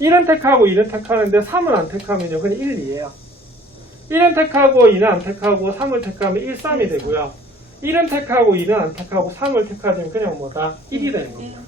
1은 택하고 2는 택하는데 3은 안 택하면요. 그냥 1, 2예요. 1은 택하고 2는 안 택하고 3을 택하면 1, 3이 되고요. 1은 택하고 2는 안 택하고 3을 택하면 그냥 뭐다? 1이 되는 겁니다.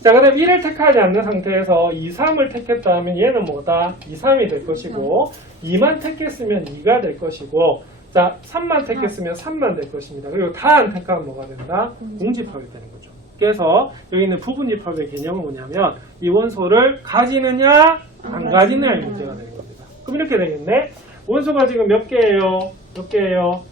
자, 그럼 1을 택하지 않는 상태에서 2, 3을 택했다 하면 얘는 뭐다? 2, 3이 될 것이고 2만 택했으면 2가 될 것이고 자, 3만 택했으면 3만 될 것입니다. 그리고 다 안 택하면 뭐가 된다? 공집합이 되는 거죠. 그래서 여기 있는 부분집합의 개념은 뭐냐면 이 원소를 가지느냐 안 가지느냐의 문제가 되는 겁니다. 그럼 이렇게 되겠네. 원소가 지금 몇 개예요? 몇 개예요?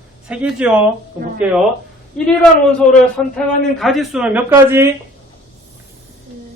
3개죠? 그럼 볼게요. 1이라는 원소를 선택하는 가지수는 몇 가지?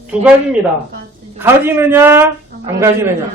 2가지입니다. 가지느냐 안 가지느냐.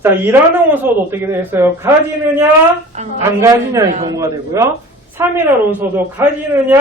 자, 2라는 원소도 어떻게 되겠어요? 가지느냐 안 가지냐의 경우가 되고요. 3이라는 원소도 가지느냐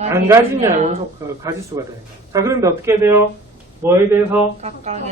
안 가지냐의 원소 가지수가 돼요. 자, 그런데 어떻게 돼요? 뭐에 대해서?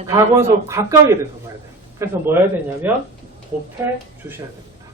각 원소 각각에 대해서 봐야 돼요. 그래서 뭐 해야 되냐면 곱해 주셔야 됩니다.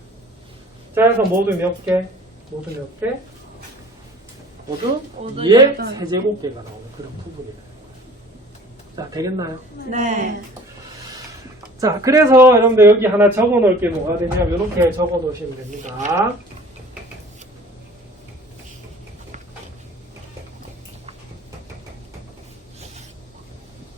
자, 그래서 모두 몇 개? 모두 몇 개? 모두 2의 세제곱계가 나오는 그런 부분이 돼요. 자, 되겠나요? 네. 자, 그래서 여러분들 여기 하나 적어 놓을 게 뭐가 되냐면 이렇게 적어 놓으시면 됩니다.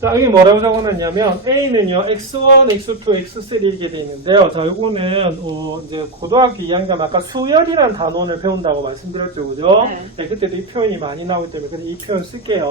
자, 여기 뭐라고 적어놨냐면 A는요 x1, x2, x3 이렇게 돼 있는데요. 자, 요거는 이제 고등학교 2학년 아까 수열이라는 단원을 배운다고 말씀드렸죠, 그죠? 네, 그때도 이 표현이 많이 나오기 때문에 그냥 이 표현 쓸게요.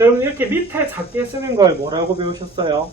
여러분 이렇게 밑에 작게 쓰는 걸 뭐라고 배우셨어요?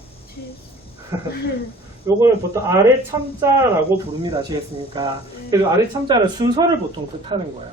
요거는 보통 아래 첨자라고 부릅니다. 아시겠습니까? 그리고 아래 첨자는 순서를 보통 뜻하는 거예요.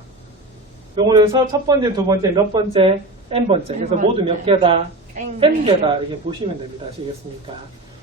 요거에서 첫 번째, 두 번째, 몇 번째, n번째. 그래서 모두 몇 개다? n개다 이렇게 보시면 됩니다. 아시겠습니까?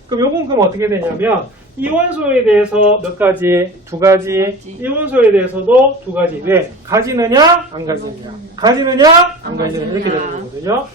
그럼 요건 그럼 어떻게 되냐면 이 원소에 대해서 몇 가지? 2가지. 이 원소에 대해서도 2가지. 왜? 가지느냐? 안 가지느냐? 가지느냐? 안 가지느냐? 이렇게 되는 거거든요.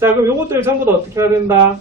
자, 그럼 요것들 전부 다 어떻게 해야 된다?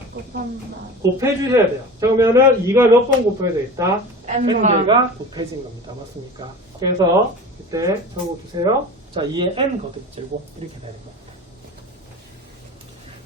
곱해 주셔야 돼요. 자, 그러면은 2가 몇 번 곱해져 있다? n개가 곱해진 겁니다. 맞습니까? 그래서 이때 적어주세요. 자, 2의 n 거듭제곱 이렇게 되는 겁니다.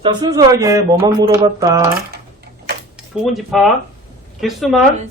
자, 순수하게 뭐만 물어봤다? 부분집합 개수만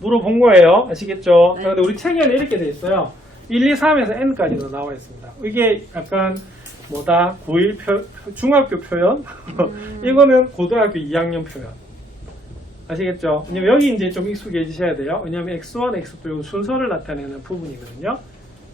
물어본 거예요. 아시겠죠? 그런데 우리 책에는 이렇게 돼 있어요. 1, 2, 3에서 n까지도 나와 있습니다. 이게 약간 뭐다? 중학교 표현? 이거는 고등학교 2학년 표현. 아시겠죠? 왜냐면 여기 이제 좀 익숙해지셔야 돼요. 왜냐면 x1, x2 순서를 나타내는 부분이거든요.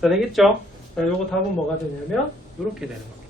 자, 되겠죠? 자, 요거 답은 뭐가 되냐면 이렇게 되는 겁니다.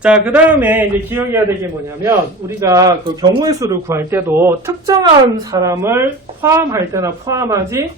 자, 그 다음에 이제 기억해야 될 게 뭐냐면, 우리가 그 경우의 수를 구할 때도 특정한 사람을 포함할 때나 포함하지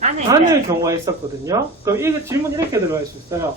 않을 경우가 있었거든요. 그럼 이 질문 이렇게 들어갈 수 있어요.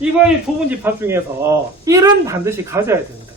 이거의 부분집합 중에서 1은 반드시 가져야 된다.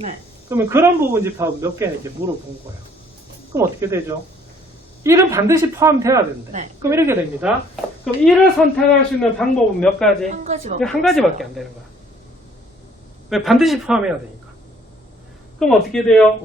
네. 그러면 그런 부분집합 몇 개나 이렇게 물어본 거예요. 그럼 어떻게 되죠? 1은 반드시 포함돼야 된다. 네. 그럼 이렇게 됩니다. 그럼 1을 선택할 수 있는 방법은 몇 가지? 한 가지밖에 안 되는 거야. 왜? 반드시 포함해야 되니까. 그럼 어떻게 돼요?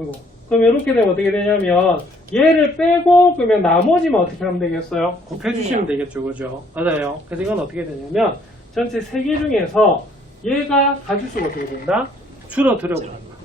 그럼 이렇게 되면 어떻게 되냐면 얘를 빼고 그러면 나머지만 어떻게 하면 되겠어요? 곱해주시면 되겠죠, 그죠? 맞아요. 그래서 이건 어떻게 되냐면 전체 3개 중에서 얘가 가지수가 어떻게 된다? 줄어들어 버린다.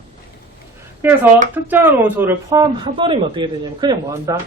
그래서 특정한 원소를 포함하버리면 어떻게 되냐면 그냥 뭐 한다?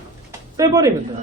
빼버리면 돼요.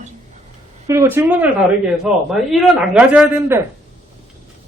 그리고 질문을 다르게 해서 만약 1은 안 가져야 된대.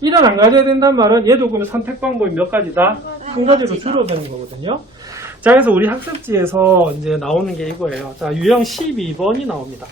1은 안 가져야 된다는 말은 얘도 그러면 선택 방법이 몇 가지다? 한 가지로 줄어드는 거거든요. 자, 그래서 우리 학습지에서 이제 나오는 게 이거예요. 자, 유형 12번이 나옵니다.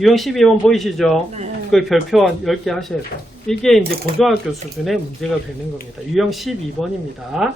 유형 12번 보이시죠? 네. 그 별표 한 10개 하셔야 돼요. 이게 이제 고등학교 수준의 문제가 되는 겁니다. 유형 12번입니다.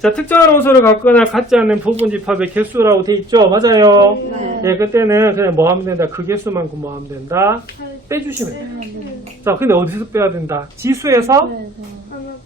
자, 특정한 원소를 갖거나 갖지 않는 부분집합의 개수라고 돼 있죠? 맞아요. 네. 그때는 그냥 뭐 하면 된다? 그 개수만큼 뭐 하면 된다? 빼주시면 돼요. 자, 근데 어디서 빼야 된다? 지수에서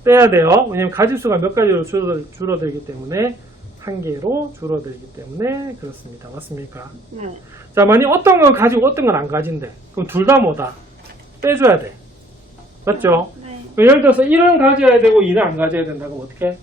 빼야 돼요. 왜냐면 가지수가 몇 가지로 줄어들기 때문에 한 개로 줄어들기 때문에 그렇습니다. 맞습니까? 네. 자, 만약 어떤 건 가지고 어떤 건 안 가진대. 그럼 둘 다 뭐다? 빼줘야 돼. 맞죠? 네. 예를 들어서 1은 가져야 되고 2는 안 가져야 된다고 어떻게?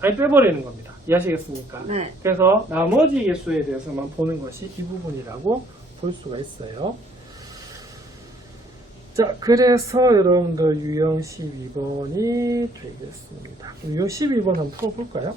아예 빼버리는 겁니다. 이해하시겠습니까? 네. 그래서 나머지 개수에 대해서만 보는 것이 이 부분이라고 볼 수가 있어요. 자, 그래서 여러분들 유형 12번이 되겠습니다. 유형 12번 한번 풀어볼까요?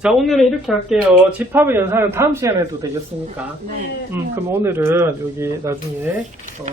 자, 오늘은 이렇게 할게요. 집합의 연산은 다음 시간에 해도 되겠습니까? 네. 그럼 오늘은 여기 나중에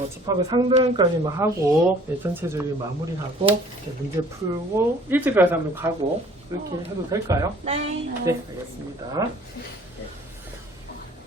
집합의 상등까지만 하고 전체적인 마무리하고 문제 풀고 일찍까지 한번 가고 그렇게 해도 될까요? 네. 네, 알겠습니다.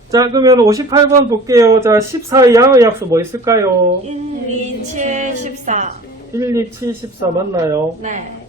자, 그러면 58번 볼게요. 자, 14의 양의 약수 뭐 있을까요? 1, 2, 7, 14. 1, 2, 7, 14 맞나요? 네.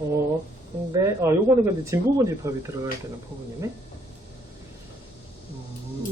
근데 요거는 근데 진부분 집합이 들어가야 되는 부분이네.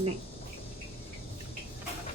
네.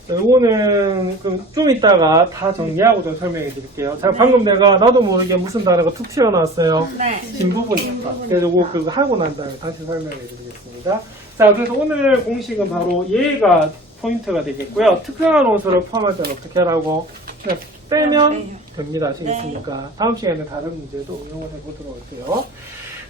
자, 요거는 그럼 좀 이따가 다 정리하고 좀 설명해 드릴게요. 자, 방금 내가 나도 모르게 무슨 단어가 툭 튀어나왔어요. 네. 진부분 집합. 그래서 요거 그거 하고 난 다음에 다시 설명해 드리겠습니다. 자, 그래서 오늘 공식은 바로 얘가 포인트가 되겠고요. 특정한 원소를 포함할 때는 어떻게 하라고? 그냥 빼면 됩니다. 아시겠습니까? 다음 시간에 다른 문제도 응용을 해보도록 할게요.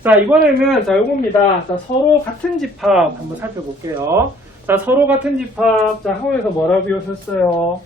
자, 이번에는 자, 요겁니다. 자, 서로 같은 집합 한번 살펴볼게요. 자, 서로 같은 집합. 자, 학원에서 뭐라 배우셨어요?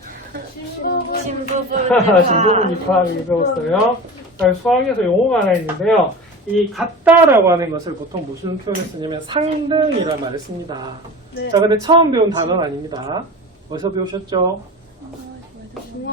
진부분 진부분 집합을 배웠어요. 자, 수학에서 용어가 하나 있는데요. 이 같다라고 하는 것을 보통 무슨 표현을 쓰냐면 상등이라는 말을 씁니다. 네. 자, 근데 처음 배운 단어는 아닙니다. 어디서 배우셨죠?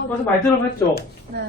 어디서 많이 들어봤죠? 네.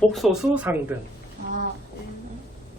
복소수 상등. 아,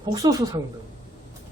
복소수 상등.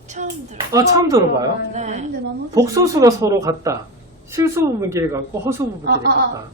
처음 들어. 처음 들어봐요? 네. 복소수가 서로 같다. 실수 부분끼리 같고 허수 부분끼리 같다.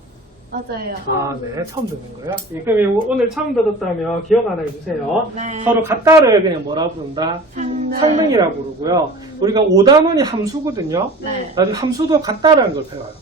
맞아요. 네. 처음 듣는 거예요. 예, 그럼 이거 오늘 처음 들었다면 기억 하나 해주세요. 네. 서로 같다를 그냥 뭐라 부른다? 상등이라고 부르고요. 우리가 5단원이 함수거든요. 네. 나중에 함수도 같다라는 걸 배워요.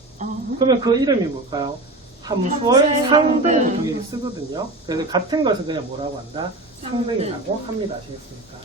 그러면 그 이름이 뭘까요? 함수의 상등 보통 이렇게 쓰거든요. 그래서 같은 것을 그냥 뭐라고 한다? 상등이라고 합니다. 아시겠습니까?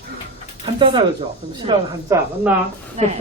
한자다 그죠? 그럼 싫어하는 한자 맞나? 네.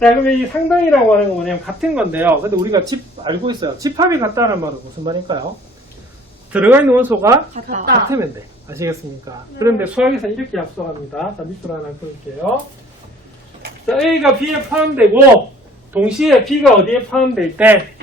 자, 그러면 이 상등이라고 하는 건 뭐냐면 같은 건데요. 근데 우리가 알고 있어요. 집합이 같다는 말은 무슨 말일까요? 들어가 있는 원소가 같다. 같으면 돼. 아시겠습니까? 그런데 수학에서는 이렇게 약속합니다. 자, 밑으로 하나 그릴게요. 자, A가 B에 포함되고 동시에 B가 어디에 포함될 때?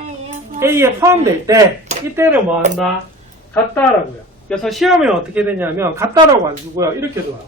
A에 포함될 때 이때를 뭐 한다? 같다라고요. 그래서 시험에 어떻게 되냐면 같다라고 안 주고요. 이렇게 줘요.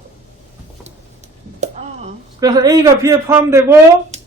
그래서 A가 B에 포함되고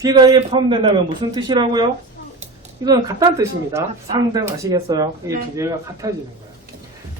B가 A에 포함된다면 무슨 뜻이라고요? 이건 같다는 뜻입니다. 상등 아시겠어요? 이게 두 개가 같아지는 거예요.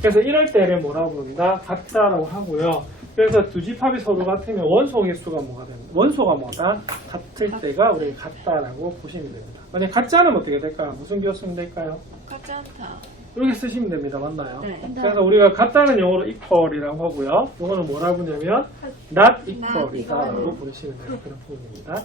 그래서 이럴 때를 뭐라고 부른다? 같다라고 하고요. 그래서 두 집합이 서로 같으면 원소 개수가 뭐가 됩니다. 원소가 뭐다? 같을 때가 우리가 같다라고 보시면 됩니다. 만약 같지 않으면 어떻게 될까요? 무슨 기호 쓰면 될까요? 같지 않다. 이렇게 쓰시면 됩니다. 맞나요? 네. 그래서 우리가 같다는 영어로 equal이라고 하고요. 이거는 뭐라고 부르냐면 not equal이다라고 부르시면 되는 그런 부분입니다.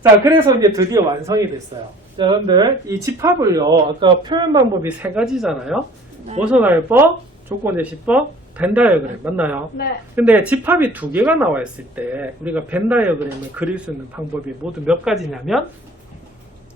자, 그래서 이제 드디어 완성이 됐어요. 자, 여러분들 이 집합을요. 아까 표현 방법이 세 가지잖아요. 모선화요법, 조건제시법, 벤 다이어그램 맞나요? 네. 근데 집합이 두 개가 나와 있을 때 우리가 벤 다이어그램을 그릴 수 있는 방법이 모두 몇 가지냐면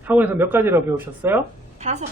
학원에서 몇 가지라고 배우셨어요? 5.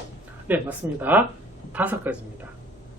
네, 맞습니다. 5가지입니다.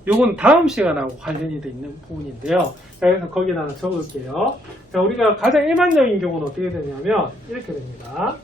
요건 다음 시간하고 관련이 돼 있는 부분인데요. 자, 그래서 거기다 하나 적을게요. 자, 우리가 가장 일반적인 경우는 어떻게 되냐면 이렇게 됩니다.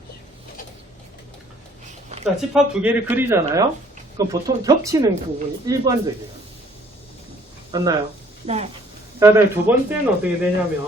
자, 집합 두 개를 그리잖아요. 그럼 보통 겹치는 부분이 일반적이에요. 맞나요? 네. 자, 네, 두 번째는 어떻게 되냐면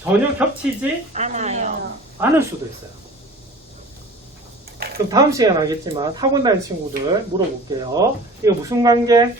전혀 겹치지 않아요. 않을 수도 있어요. 그럼 다음 시간에 하겠지만 학원 다니는 친구들 물어볼게요. 이거 무슨 관계?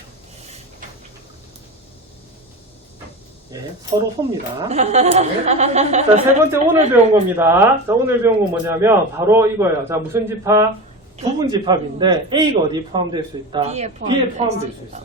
예, 서로 소입니다. 네. 자, 세 번째 오늘 배운 겁니다. 자, 오늘 배운 건 뭐냐면 바로 이거예요. 자, 무슨 집합? 부분 집합인데 A가 어디에 포함될 수 있다? B에 B에 포함될 수 있어요.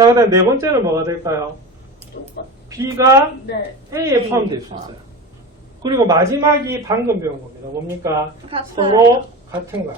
자, 그 다음 네 번째는 뭐가 될까요? B가 네. A에 포함될 수 있어요. 그리고 마지막이 방금 배운 겁니다. 뭡니까? 같아요. 서로 같은 거야.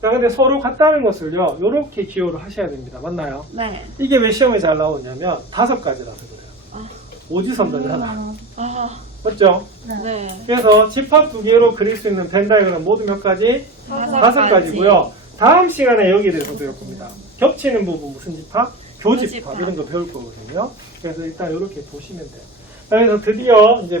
자, 근데 서로 같다는 것을요, 요렇게 기호를 하셔야 됩니다. 맞나요? 네. 이게 왜 시험에 잘 나오냐면 5가지라서 그래요. 아. 오지선다잖아. 아, 맞죠? 네. 그래서 집합 2개로 그릴 수 있는 벤 다이어그램 모두 몇 가지? 5가지고요. 다음 시간에 여기에 대해서 배울 겁니다. 겹치는 부분 무슨 집합? 교집합 교집합. 이런 거 배울 거거든요. 그래서 일단 이렇게 보시면 돼요. 그래서 드디어 이제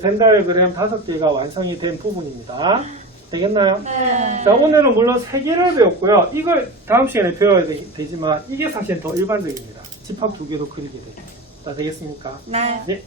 벤 다이어그램 5개가 완성이 된 부분입니다. 되겠나요? 네. 자, 오늘은 물론 3개를 배웠고요. 이걸 다음 시간에 배워야 되지만 이게 사실 더 일반적입니다. 집합 2개로 그리게 돼요. 자, 되겠습니까? 네. 네.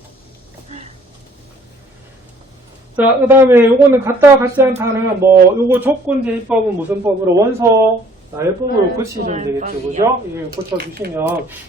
자, 그 다음에 요거는 같다 같지 않다는 요거 조건제입법은 무슨 법으로? 원소 나열법으로 네, 고치시면 되겠죠. 나열법이요. 그죠? 이걸 고쳐주시면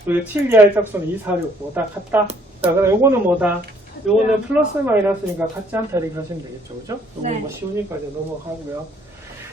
여기 7, 2, R짝수는 2, 4, 6 뭐다? 같다. 자, 그다음 요거는 뭐다? 요거는 플러스 마이너스니까 같지 않다 이렇게 하시면 되겠죠. 그죠? 요거 네. 쉬우니까 이제 넘어가고요.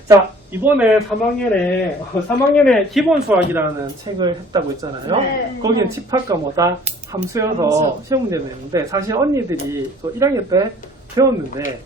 자, 이번에 3학년에 기본 수학이라는 책을 했다고 했잖아요. 네. 거기는 집합과 뭐다? 함수여서 함수. 시험 문제 냈는데 사실 언니들이 또 1학년 때 배웠는데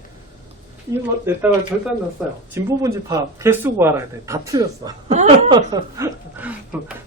이거 냈다가 절대 안 났어요. 진부분 집합 개수 구하라 돼. 다 틀렸어.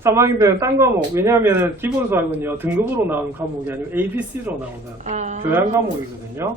3학년들은 딴 과목. 왜냐하면 기본 수학은요 등급으로 나오는 과목이 아니고 A, B, C로 나오는 교양 과목이거든요.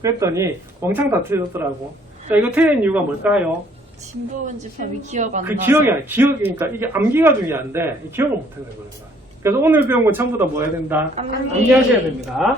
그랬더니 왕창 다 틀렸더라고. 자, 이거 틀린 이유가 뭘까요? 진부분 집합이 기억 안 그 나서. 기억이 아니라 그러니까 이게 암기가 중요한데 기억을 못하는 거예요. 그래서 오늘 배운 건 전부 다 뭐 해야 된다? 암기하셔야 됩니다.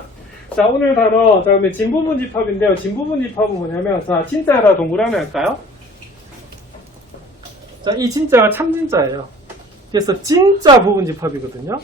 자, 오늘 단어 다음에 진부분 집합인데요. 진부분 집합은 뭐냐면 자, 진짜라 동그라미 할까요? 자, 이 진짜가 참 진짜예요. 그래서 진짜 부분 집합이거든요.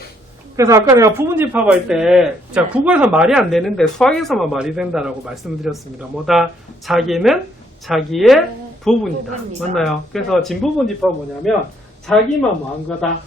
그래서 아까 내가 부분 집합할 때 자, 국어에서 말이 안 되는데 수학에서만 말이 된다라고 말씀드렸습니다. 뭐다? 자기는 자기의 부분이다. 부분이다. 맞나요? 그래서 진부분 집합은 뭐냐면 자기만 뭐 한 거다?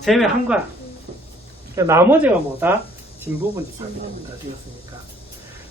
제외한 거야. 그러니까 나머지가 뭐다? 진부분 집합이 됩니다. 아시겠습니까?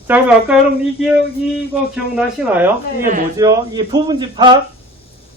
자, 그럼 아까 여러분 이거 기억나시나요? 네. 이게 뭐죠? 이게 부분 집합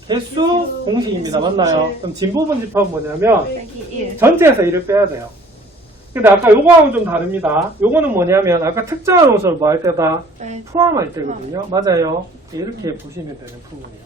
개수 공식입니다. 맞나요? 그럼 진부분 집합은 뭐냐면 빼기 1. 전체에서 1을 빼야 돼요. 근데 아까 요거하고는 좀 다릅니다. 요거는 뭐냐면 아까 특정한 원소를 뭐 할 때다? 네. 포함할 때거든요. 맞아요. 이렇게 보시면 되는 부분이에요.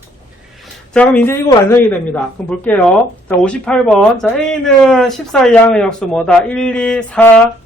자, 그럼 이제 이거 완성이 됩니다. 그럼 볼게요. 자, 58번. 자, A는 14 이항의 약수 뭐다? 1, 2, 4.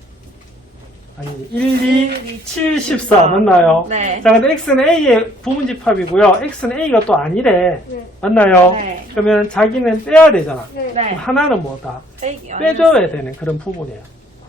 아니, 1, 2, 7, 14. 맞나요? 네. 자, 근데 X는 A의 부분 집합이고요. X는 A가 또 아니래. 네. 맞나요? 네. 그러면 자기는 빼야 되잖아. 네. 네. 하나는 뭐다? 빼기. 빼줘야 되는 그런 부분이에요.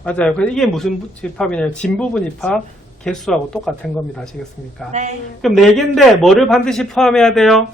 맞아요. 그래서 이게 무슨 집합이냐면 진부분 집합 개수하고 똑같은 겁니다. 아시겠습니까? 네. 그럼 4개인데 뭐를 반드시 포함해야 돼요?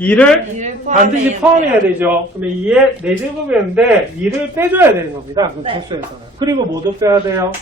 2를 이를 반드시 포함해야 되죠. 그러면 2의 4제곱이었는데 2를 빼줘야 되는 겁니다. 그 네. 개수에서는. 그리고 뭐도 빼야 돼요?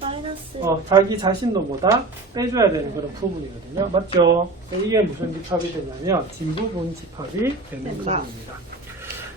마이너스. 자기 자신도 뭐다? 빼줘야 되는 그런 부분이거든요. 맞죠? 이게 무슨 집합이 되냐면 진부분 집합이 되는 된다. 부분입니다.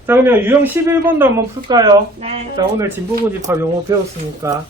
자, 그러면 유형 11번도 한번 풀까요? 네. 자, 오늘 진부분 집합 용어 배웠으니까.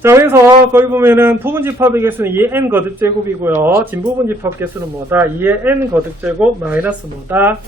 자, 그래서 거기 보면은 부분 집합의 개수는 2의 n 거듭 제곱이고요. 진부분 집합 개수는 뭐다? 2의 n 거듭 제곱 마이너스 뭐다?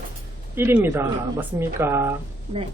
1입니다. 맞습니까? 네.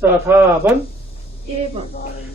자, 답은? 1번.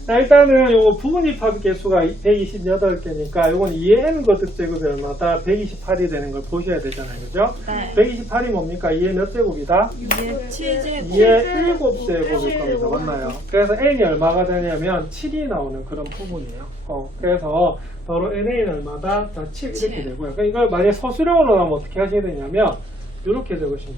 자, 일단은 요거 부분 집합 개수가 128개니까 요건 2의 n 거듭 제곱이 얼마다? 128이 되는 걸 보셔야 되잖아요. 그죠? 네. 128이 뭡니까? 2의 몇 제곱이다? 2의 7제곱. 2의 7제곱일 겁니다. 맞나요? 그래서 n이 얼마가 되냐면 7이 나오는 그런 부분이에요. 그래서 바로 n은 얼마다? 자, 7 이렇게 되고요. 그러니까 이걸 만약에 서술형으로 나오면 어떻게 하셔야 되냐면 이렇게 적으시면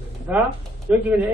됩니다. 여기 그냥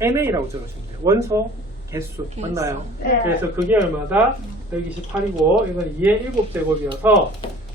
NA라고 적으시면 돼요. 원소 개수. 맞나요? 네. 그래서 그게 얼마다? 128이고 이건 2의 7제곱이어서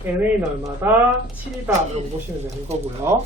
NA는 얼마다? 7이다 라고 보시면 되는 거고요.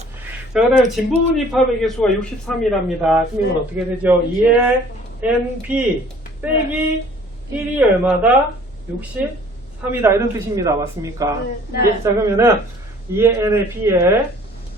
자, 그 다음에 진부분 집합의 개수가 63이랍니다. 그럼 이건 어떻게 되죠? 2의 NP 빼기 1이 얼마다? 63이다 이런 뜻입니다. 맞습니까? 네. 예, 자 그러면은 2의 N의 P의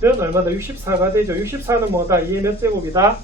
는 얼마다? 64가 되죠. 64는 뭐다? 2의 몇 제곱이다?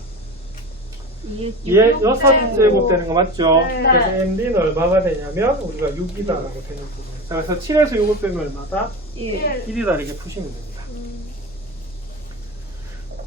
2의 6제곱 되는 거 맞죠? 네. 그래서 ND는 얼마가 되냐면 우리가 6이다 라고 되는 부분. 자 그래서 7에서 6을 빼면 얼마다? 1이다 이렇게 푸시면 됩니다.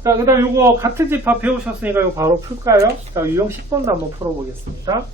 자, 그 다음 요거 같은 집합 배우셨으니까 이거 바로 풀까요? 자, 유형 10번도 한번 풀어보겠습니다.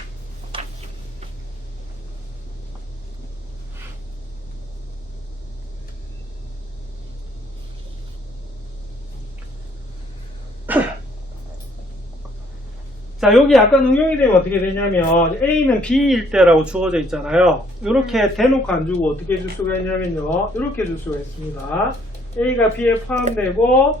자, 여기 약간 응용이 되면 어떻게 되냐면 A는 B일 때라고 주어져 있잖아요. 이렇게 대놓고 안 주고 어떻게 줄 수가 있냐면요. 이렇게 줄 수가 있습니다. A가 B에 포함되고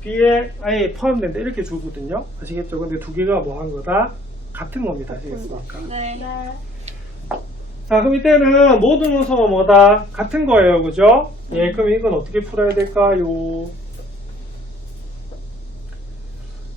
B에 A에 포함된다 이렇게 주거든요. 아시겠죠? 근데 두 개가 뭐 한 거다? 같은 겁니다. 아시겠습니까? 네. 자, 그럼 이때는 모든 운수가 뭐다? 같은 거예요. 그죠? 예, 그럼 이건 어떻게 풀어야 될까요?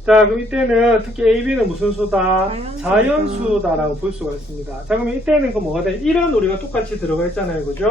자, 그럼 이때는 특히 AB는 무슨 수다? 자연수다라고 볼 수가 있습니다. 자, 그러면 이때는 그 뭐가 돼? 1은 우리가 똑같이 들어가 있잖아요. 그죠?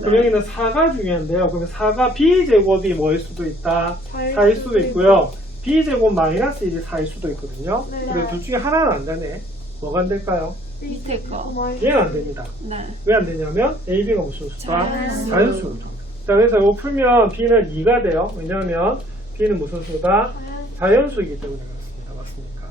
그럼 여기는 4가 중요한데요. 그러면 4가 B제곱이 뭐일 수도 있다? 4일 수도 있고요. B제곱 마이너스 1이 4일 수도 있거든요. 근데 둘 중에 하나는 안 되네. 뭐가 안 될까요? 밑에 거. 얘는 안 됩니다. 네. 왜 안 되냐면 AB가 무슨 수다? 자연수. 자연수죠. 자, 그래서 이거 풀면 B는 2가 돼요. 왜냐하면 B는 무슨 수다? 자연수이기 때문에 그렇습니다. 맞습니까?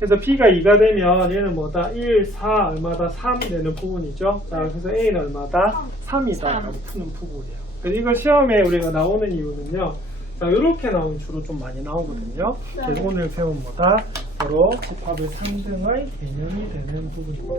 그래서 B가 2가 되면 얘는 뭐다? 1, 4 얼마다? 3 되는 부분이죠. 자, 그래서 A는 얼마다? 3이다 라고 푸는 부분이에요. 그래서 이걸 시험에 우리가 나오는 이유는요. 자, 이렇게 나오는 주로 좀 많이 나오거든요. 그래서 오늘 배운 뭐다? 바로 집합의 3등의 개념이 되는 부분입니다.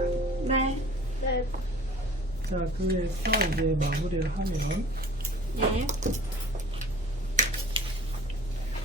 네. 자, 그래서 이제 마무리를 하면 예.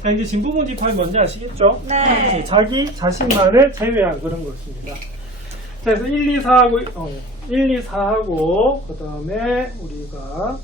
자, 이제 진부분 집합이 뭔지 아시겠죠? 네. 자기 자신만을 제외한 그런 것입니다. 자, 그래서 1, 2, 4하고 1, 2, 4하고 그 다음에 우리가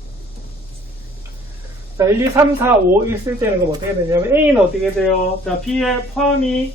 자, 1, 2, 3, 4, 5 있을 때는 그럼 어떻게 되냐면 A는 어떻게 돼요? 자, B에 포함이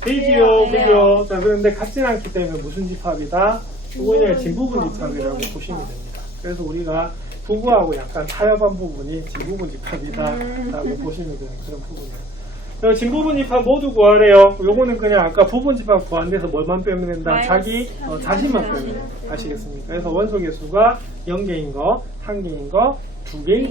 되지요. 그죠? 자, 그런데 같진 않기 때문에 무슨 집합이다? 이거는 진부분 집합이라고 보시면 됩니다. 그래서 우리가 부부하고 약간 타협한 부분이 진부분 집합이다라고 보시면 되는 그런 부분이에요. 진부분 집합 모두 구하래요. 요거는 그냥 아까 부분 집합 구한 데서 뭘만 빼면 된다? 자기 자신만 빼면 된다. 아시겠습니까? 그래서 원소 개수가 0개인 거, 1개인 거, 2개인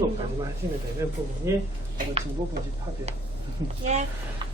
것까지만 하시면 되는 부분이 바로 진부분 집합이에요. 예.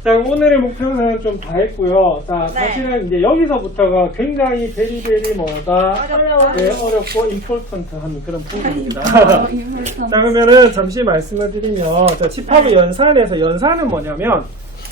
자, 오늘의 목표는 좀 다 했고요. 자, 사실은 이제 여기서부터가 굉장히 베리베리 뭐다? 네, 어렵고 임포턴트한 그런 부분입니다. 자, 그러면은 잠시 말씀을 드리면, 자, 집합의 연산에서 연산은 뭐냐면,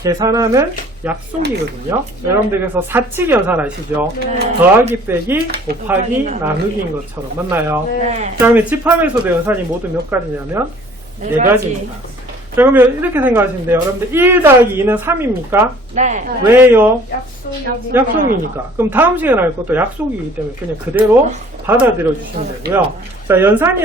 계산하는 약속이거든요. 여러분들 그래서 사칙 연산 아시죠? 더하기 빼기 곱하기 나누기인 것처럼 맞나요? 네. 자, 그러면 집합에서도 연산이 모두 몇 가지냐면 네 4가지입니다. 자, 그러면 이렇게 생각하시면 돼요. 여러분들 1 더하기 2는 3입니까? 네. 왜요? 약속이 약속이니까. 그럼 다음 시간에 할 것도 약속이기 때문에 그냥 그대로 받아들여 주시면 되고요. 자, 연산이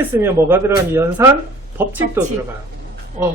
있으면 뭐가 들어가니? 연산 법칙도 법칙. 들어가요.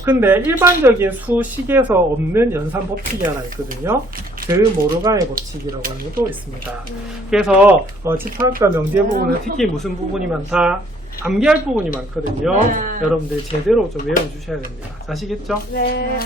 근데 일반적인 수식에서 없는 연산 법칙이 하나 있거든요. 그 모르간의 법칙이라고 하는 것도 있습니다. 그래서 집합과 명제 부분은 특히 무슨 부분이 많다? 암기할 부분이 많거든요. 네. 여러분들 제대로 좀 외워주셔야 됩니다. 아시겠죠? 네.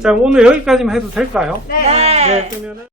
자, 오늘 여기까지만 해도 될까요? 네. 그러면은